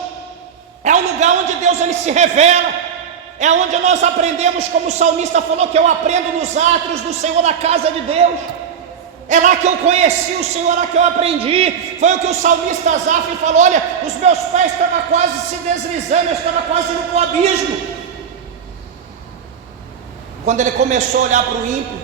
é o lugar onde Deus ele se revela, é onde nós aprendemos, como o salmista falou, que eu aprendo nos átrios do Senhor, na casa de Deus. É lá que eu conheci o Senhor, é lá que eu aprendi. Foi o que o salmista Asaf falou: olha, os meus pés estavam quase se deslizando, eu estava quase indo para o abismo. Quando ele começou a olhar para o ímpio,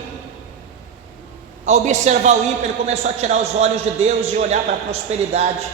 a observar o ímpio, ele começou a tirar os olhos de Deus e olhar para a prosperidade.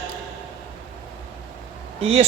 E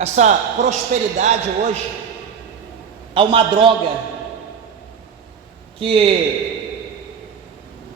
essa prosperidade hoje é uma droga que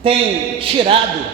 tem tirado,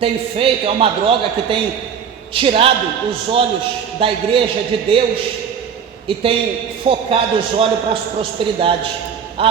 tem feito, é uma droga que tem tirado os olhos da igreja de Deus e tem focado os olhos para as prosperidades.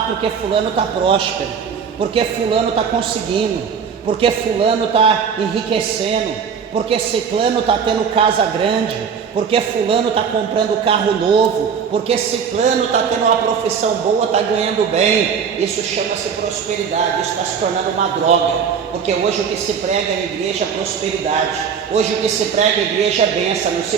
Porque fulano está próspero, porque fulano está conseguindo, porque fulano está enriquecendo, porque ciclano está tendo casa grande, porque fulano está comprando carro novo, porque ciclano está tendo uma profissão boa, está ganhando bem. Isso chama-se prosperidade. Isso está se tornando uma droga, porque hoje o que se prega na igreja é prosperidade, hoje o que se prega na igreja é bênção, não se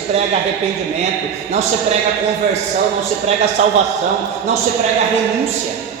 prega arrependimento, não se prega conversão, não se prega salvação, não se prega renúncia.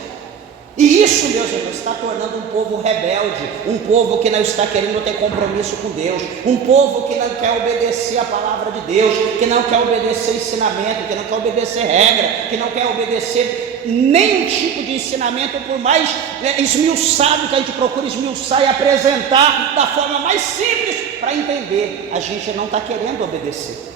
E isso, meus irmãos, está tornando um povo rebelde, um povo que não está querendo ter compromisso com Deus, um povo que não quer obedecer a palavra de Deus, que não quer obedecer ensinamento, que não quer obedecer regra, que não quer obedecer nenhum tipo de ensinamento, por mais esmiuçado que a gente procure esmiuçar e apresentar da forma mais simples para entender. A gente não está querendo obedecer.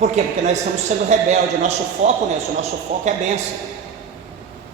Por quê? Porque nós estamos sendo rebeldes. Nosso foco nisso, nosso foco é bênção.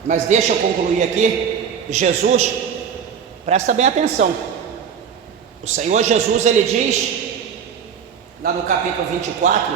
Mas deixa eu concluir aqui. Jesus, presta bem atenção, o Senhor Jesus, ele diz lá no capítulo 24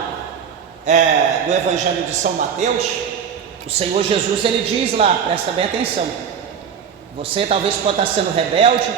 do Evangelho de São Mateus, o Senhor Jesus, ele diz lá, presta bem atenção, você talvez pode estar sendo rebelde,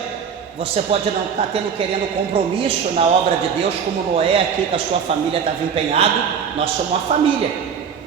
você pode não estar querendo compromisso na obra de Deus, como Noé aqui com a sua família estava empenhado. Nós somos uma família,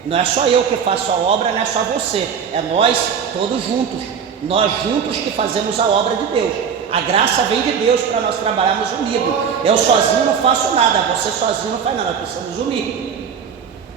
não é só eu que faço a obra, não é só você, é nós todos juntos, nós juntos que fazemos a obra de Deus. A graça vem de Deus para nós trabalharmos unidos. Eu sozinho não faço nada, você sozinho não faz nada, nós precisamos unir.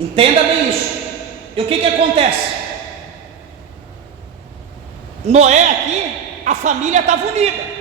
Entenda bem isso. E o que acontece? Noé aqui, a família estava unida.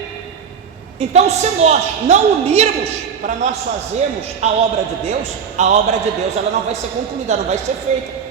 Então, se nós não unirmos para nós fazermos a obra de Deus ela não vai ser concluída, não vai ser feita.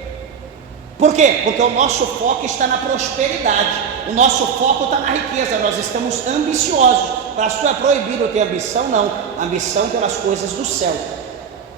Por quê? Porque o nosso foco está na prosperidade, o nosso foco está na riqueza, nós estamos ambiciosos. Pastor, é proibido ter ambição? Não, ambição pelas coisas do céu.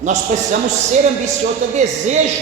Nós precisamos ser ambiciosos, ter desejo,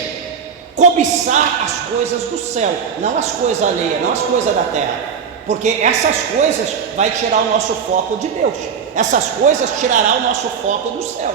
cobiçar as coisas do céu, não as coisas alheias, não as coisas da terra. Porque essas coisas vai tirar o nosso foco de Deus, essas coisas tirará o nosso foco do céu,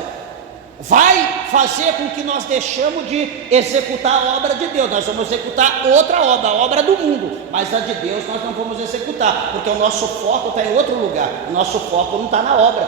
vai fazer com que nós deixamos de executar a obra de Deus. Nós vamos executar outra obra, a obra do mundo, mas a de Deus nós não vamos executar, porque o nosso foco está em outro lugar, o nosso foco não está na obra.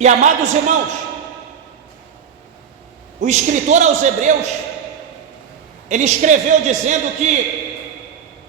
E amados irmãos, o escritor aos Hebreus, ele escreveu dizendo que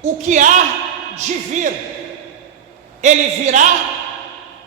o que há de vir, ele virá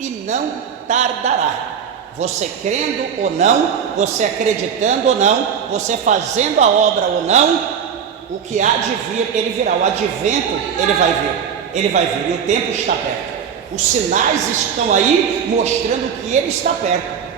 e não tardará. Você crendo ou não, você acreditando ou não, você fazendo a obra ou não, o que há de vir, ele virá. O advento, ele vai vir, e o tempo está perto. Os sinais estão aí mostrando que ele está perto.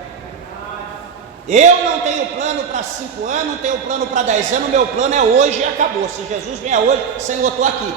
Eu não tenho plano para 5 anos, não tenho plano para 10 anos, meu plano é hoje e acabou. Se Jesus vier hoje, Senhor, eu estou aqui.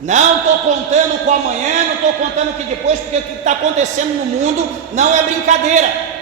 Não estou contando com amanhã, não estou contando que depois, porque o que está acontecendo no mundo não é brincadeira.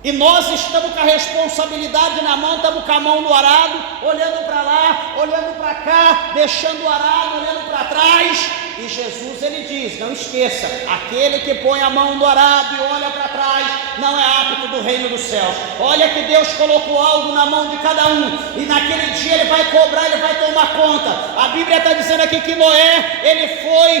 E nós estamos com a responsabilidade na mão, estamos com a mão no arado, olhando para lá, olhando para cá, deixando o arado, olhando para trás. E Jesus, ele diz, não esqueça, aquele que põe a mão no arado e olha para trás, não é apto do do reino dos céus. Olha que Deus colocou algo na mão de cada um, e naquele dia Ele vai cobrar, Ele vai tomar conta. A Bíblia está dizendo aqui que Noé, ele foi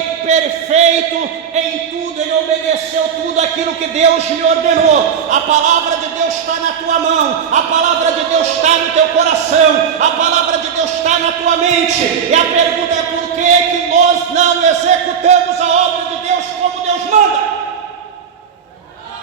perfeito em tudo, ele obedeceu tudo aquilo que Deus lhe ordenou. A palavra de Deus está na tua mão, a palavra de Deus está no teu coração, a palavra de Deus está na tua mente. E a pergunta é: por que nós não executamos a obra de Deus como Deus manda?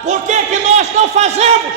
Por que nós não fazemos?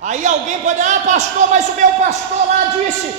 Aí alguém pode: ah, pastor, mas o meu pastor lá disse.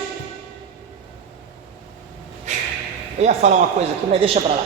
Eu ia falar uma coisa aqui, mas deixa para lá.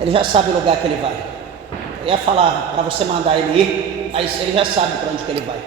Ele já sabe o lugar que ele vai. Eu ia falar para você mandar ele ir, mas ele já sabe para onde que ele vai.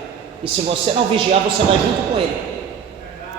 E se você não vigiar, você vai junto com ele.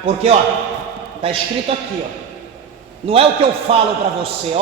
Porque está escrito aqui, não é o que eu falo para você,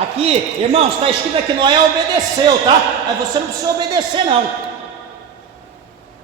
aqui, irmãos, está escrito aqui: Noé obedeceu, tá? Mas você não precisa obedecer, não.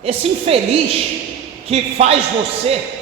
Esse infeliz que faz você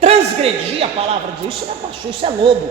transgredir a palavra de Deus, isso não é pastor, isso é lobo,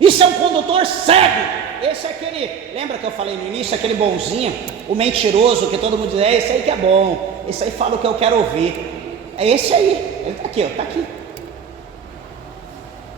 isso é um condutor cego. Esse é aquele, lembra que eu falei no início, aquele bonzinho, o mentiroso, que todo mundo diz: é esse aí que é bom, esse aí fala o que eu quero ouvir. É esse aí, ele está aqui, está aqui.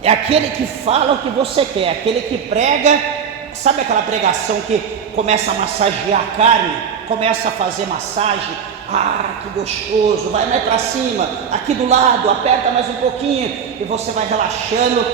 É aquele que fala o que você quer, aquele que prega. Sabe aquela pregação que começa a massagear a carne, começa a fazer massagem? Ah, que gostoso, vai mais para cima, aqui do lado, aperta mais um pouquinho, e você vai relaxando.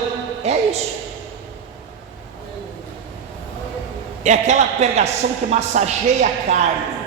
É isso. É aquela pregação que massageia a carne,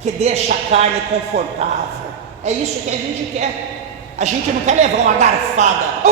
que deixa a carne confortável. É isso que a gente quer. A gente não quer levar uma garfada,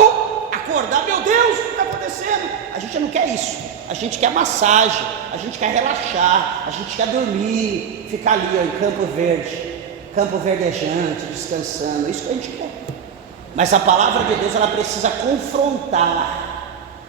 acordar: meu Deus, o que está acontecendo? A gente não quer isso. A gente quer massagem, a gente quer relaxar, a gente quer dormir, ficar ali em Campo Verde, campo verdejante, descansando. Isso que a gente quer. Mas a palavra de Deus, ela precisa confrontar.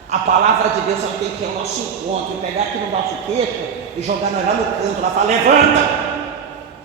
A palavra de Deus, ela tem que ir ao nosso encontro, e pegar aqui no nosso queixo e jogar lá no canto, ela fala: levanta.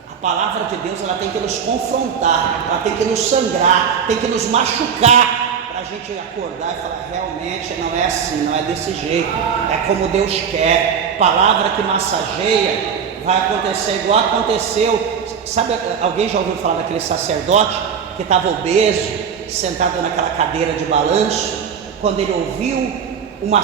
A palavra de Deus, ela tem que nos confrontar, ela tem que nos sangrar, tem que nos machucar, para a gente acordar e falar: realmente não é assim, não é desse jeito, é como Deus quer. Palavra que massageia, vai acontecer igual aconteceu. Sabe, alguém já ouviu falar daquele sacerdote que estava obeso, sentado naquela cadeira de balanço? Quando ele ouviu uma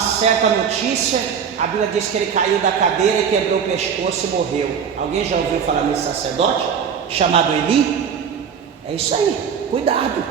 certa notícia, a Bíblia diz que ele caiu da cadeira e quebrou o pescoço e morreu. Alguém já ouviu falar nesse sacerdote chamado Eli? É isso aí, cuidado.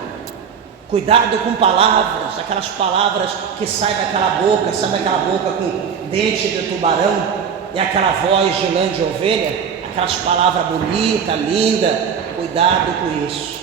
Cuidado com palavras, aquelas palavras que saem daquela boca, sabe aquela boca com dente de tubarão e aquela voz de lã de ovelha, aquelas palavras bonitas, lindas. Cuidado com isso.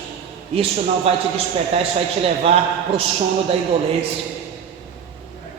Isso não vai te despertar, isso vai te levar para o sono da indolência.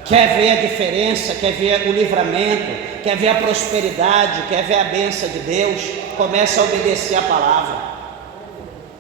Quer ver a diferença, quer ver o livramento, quer ver a prosperidade, quer ver a bênção de Deus? Começa a obedecer a palavra.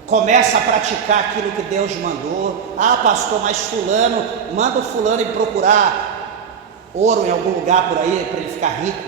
Começa a praticar aquilo que Deus mandou. Ah, pastor, mas fulano, manda o fulano ir procurar ouro em algum lugar por aí para ele ficar rico.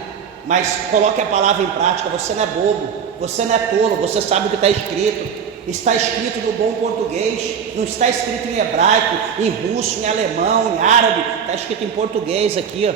Mas coloque a palavra em prática. Você não é bobo, você não é tolo, você sabe o que está escrito. Está escrito no bom português, não está escrito em hebraico, em russo, em alemão, em árabe. Está escrito em português aqui,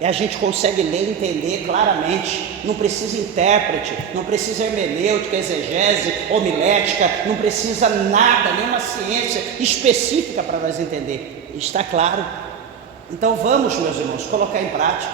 E a gente consegue ler e entender claramente. Não precisa intérprete, não precisa hermenêutica, exegese, homilética, não precisa nada, nenhuma ciência específica para nós entender. Está claro. Então vamos, meus irmãos, colocar em prática.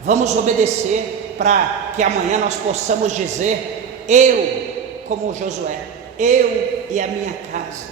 Vamos obedecer para que amanhã nós possamos dizer: eu, como Josué, eu e a minha casa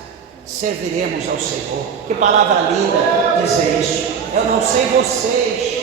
serviremos ao Senhor. Que palavra linda dizer isso. Eu não sei vocês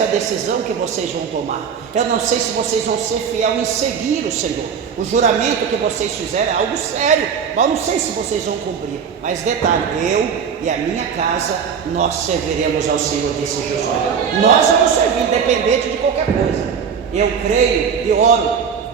a decisão que vocês vão tomar. Eu não sei se vocês vão ser fiel em seguir o Senhor. O juramento que vocês fizeram é algo sério, mas eu não sei se vocês vão cumprir. Mas detalhe, eu e a minha casa, nós serviremos ao Senhor, disse Josué. Nós vamos servir, independente de qualquer coisa. Eu creio e oro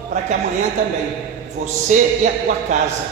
para que amanhã também você e a tua casa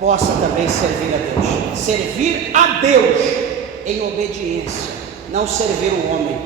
possa também servir a Deus. Servir a Deus em obediência. Não servir um homem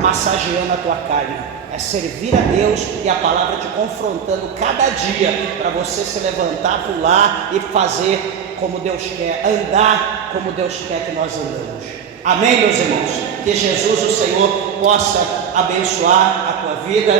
massageando a tua carne. É servir a Deus e a palavra te confrontando cada dia para você se levantar, pular e fazer como Deus quer, andar como Deus quer que nós andamos. Amém, meus irmãos? Que Jesus, o Senhor, possa abençoar a tua vida.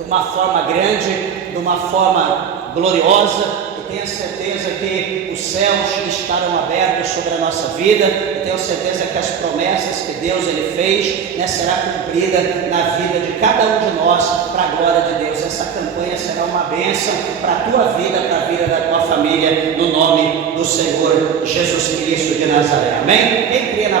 uma forma grande, de uma forma gloriosa. Tenha certeza que os céus estarão abertos sobre a nossa vida. Eu tenho certeza que as promessas que Deus ele fez, né, será cumprida na vida de cada um de nós, para a glória de Deus. Essa campanha será uma bênção para a tua vida, para a vida da tua família, no nome do Senhor Jesus Cristo de Nazaré. Amém? Quem crê na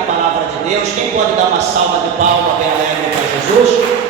palavra de Deus, quem pode dar uma salva de palmas bem alegre para Jesus?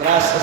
Graças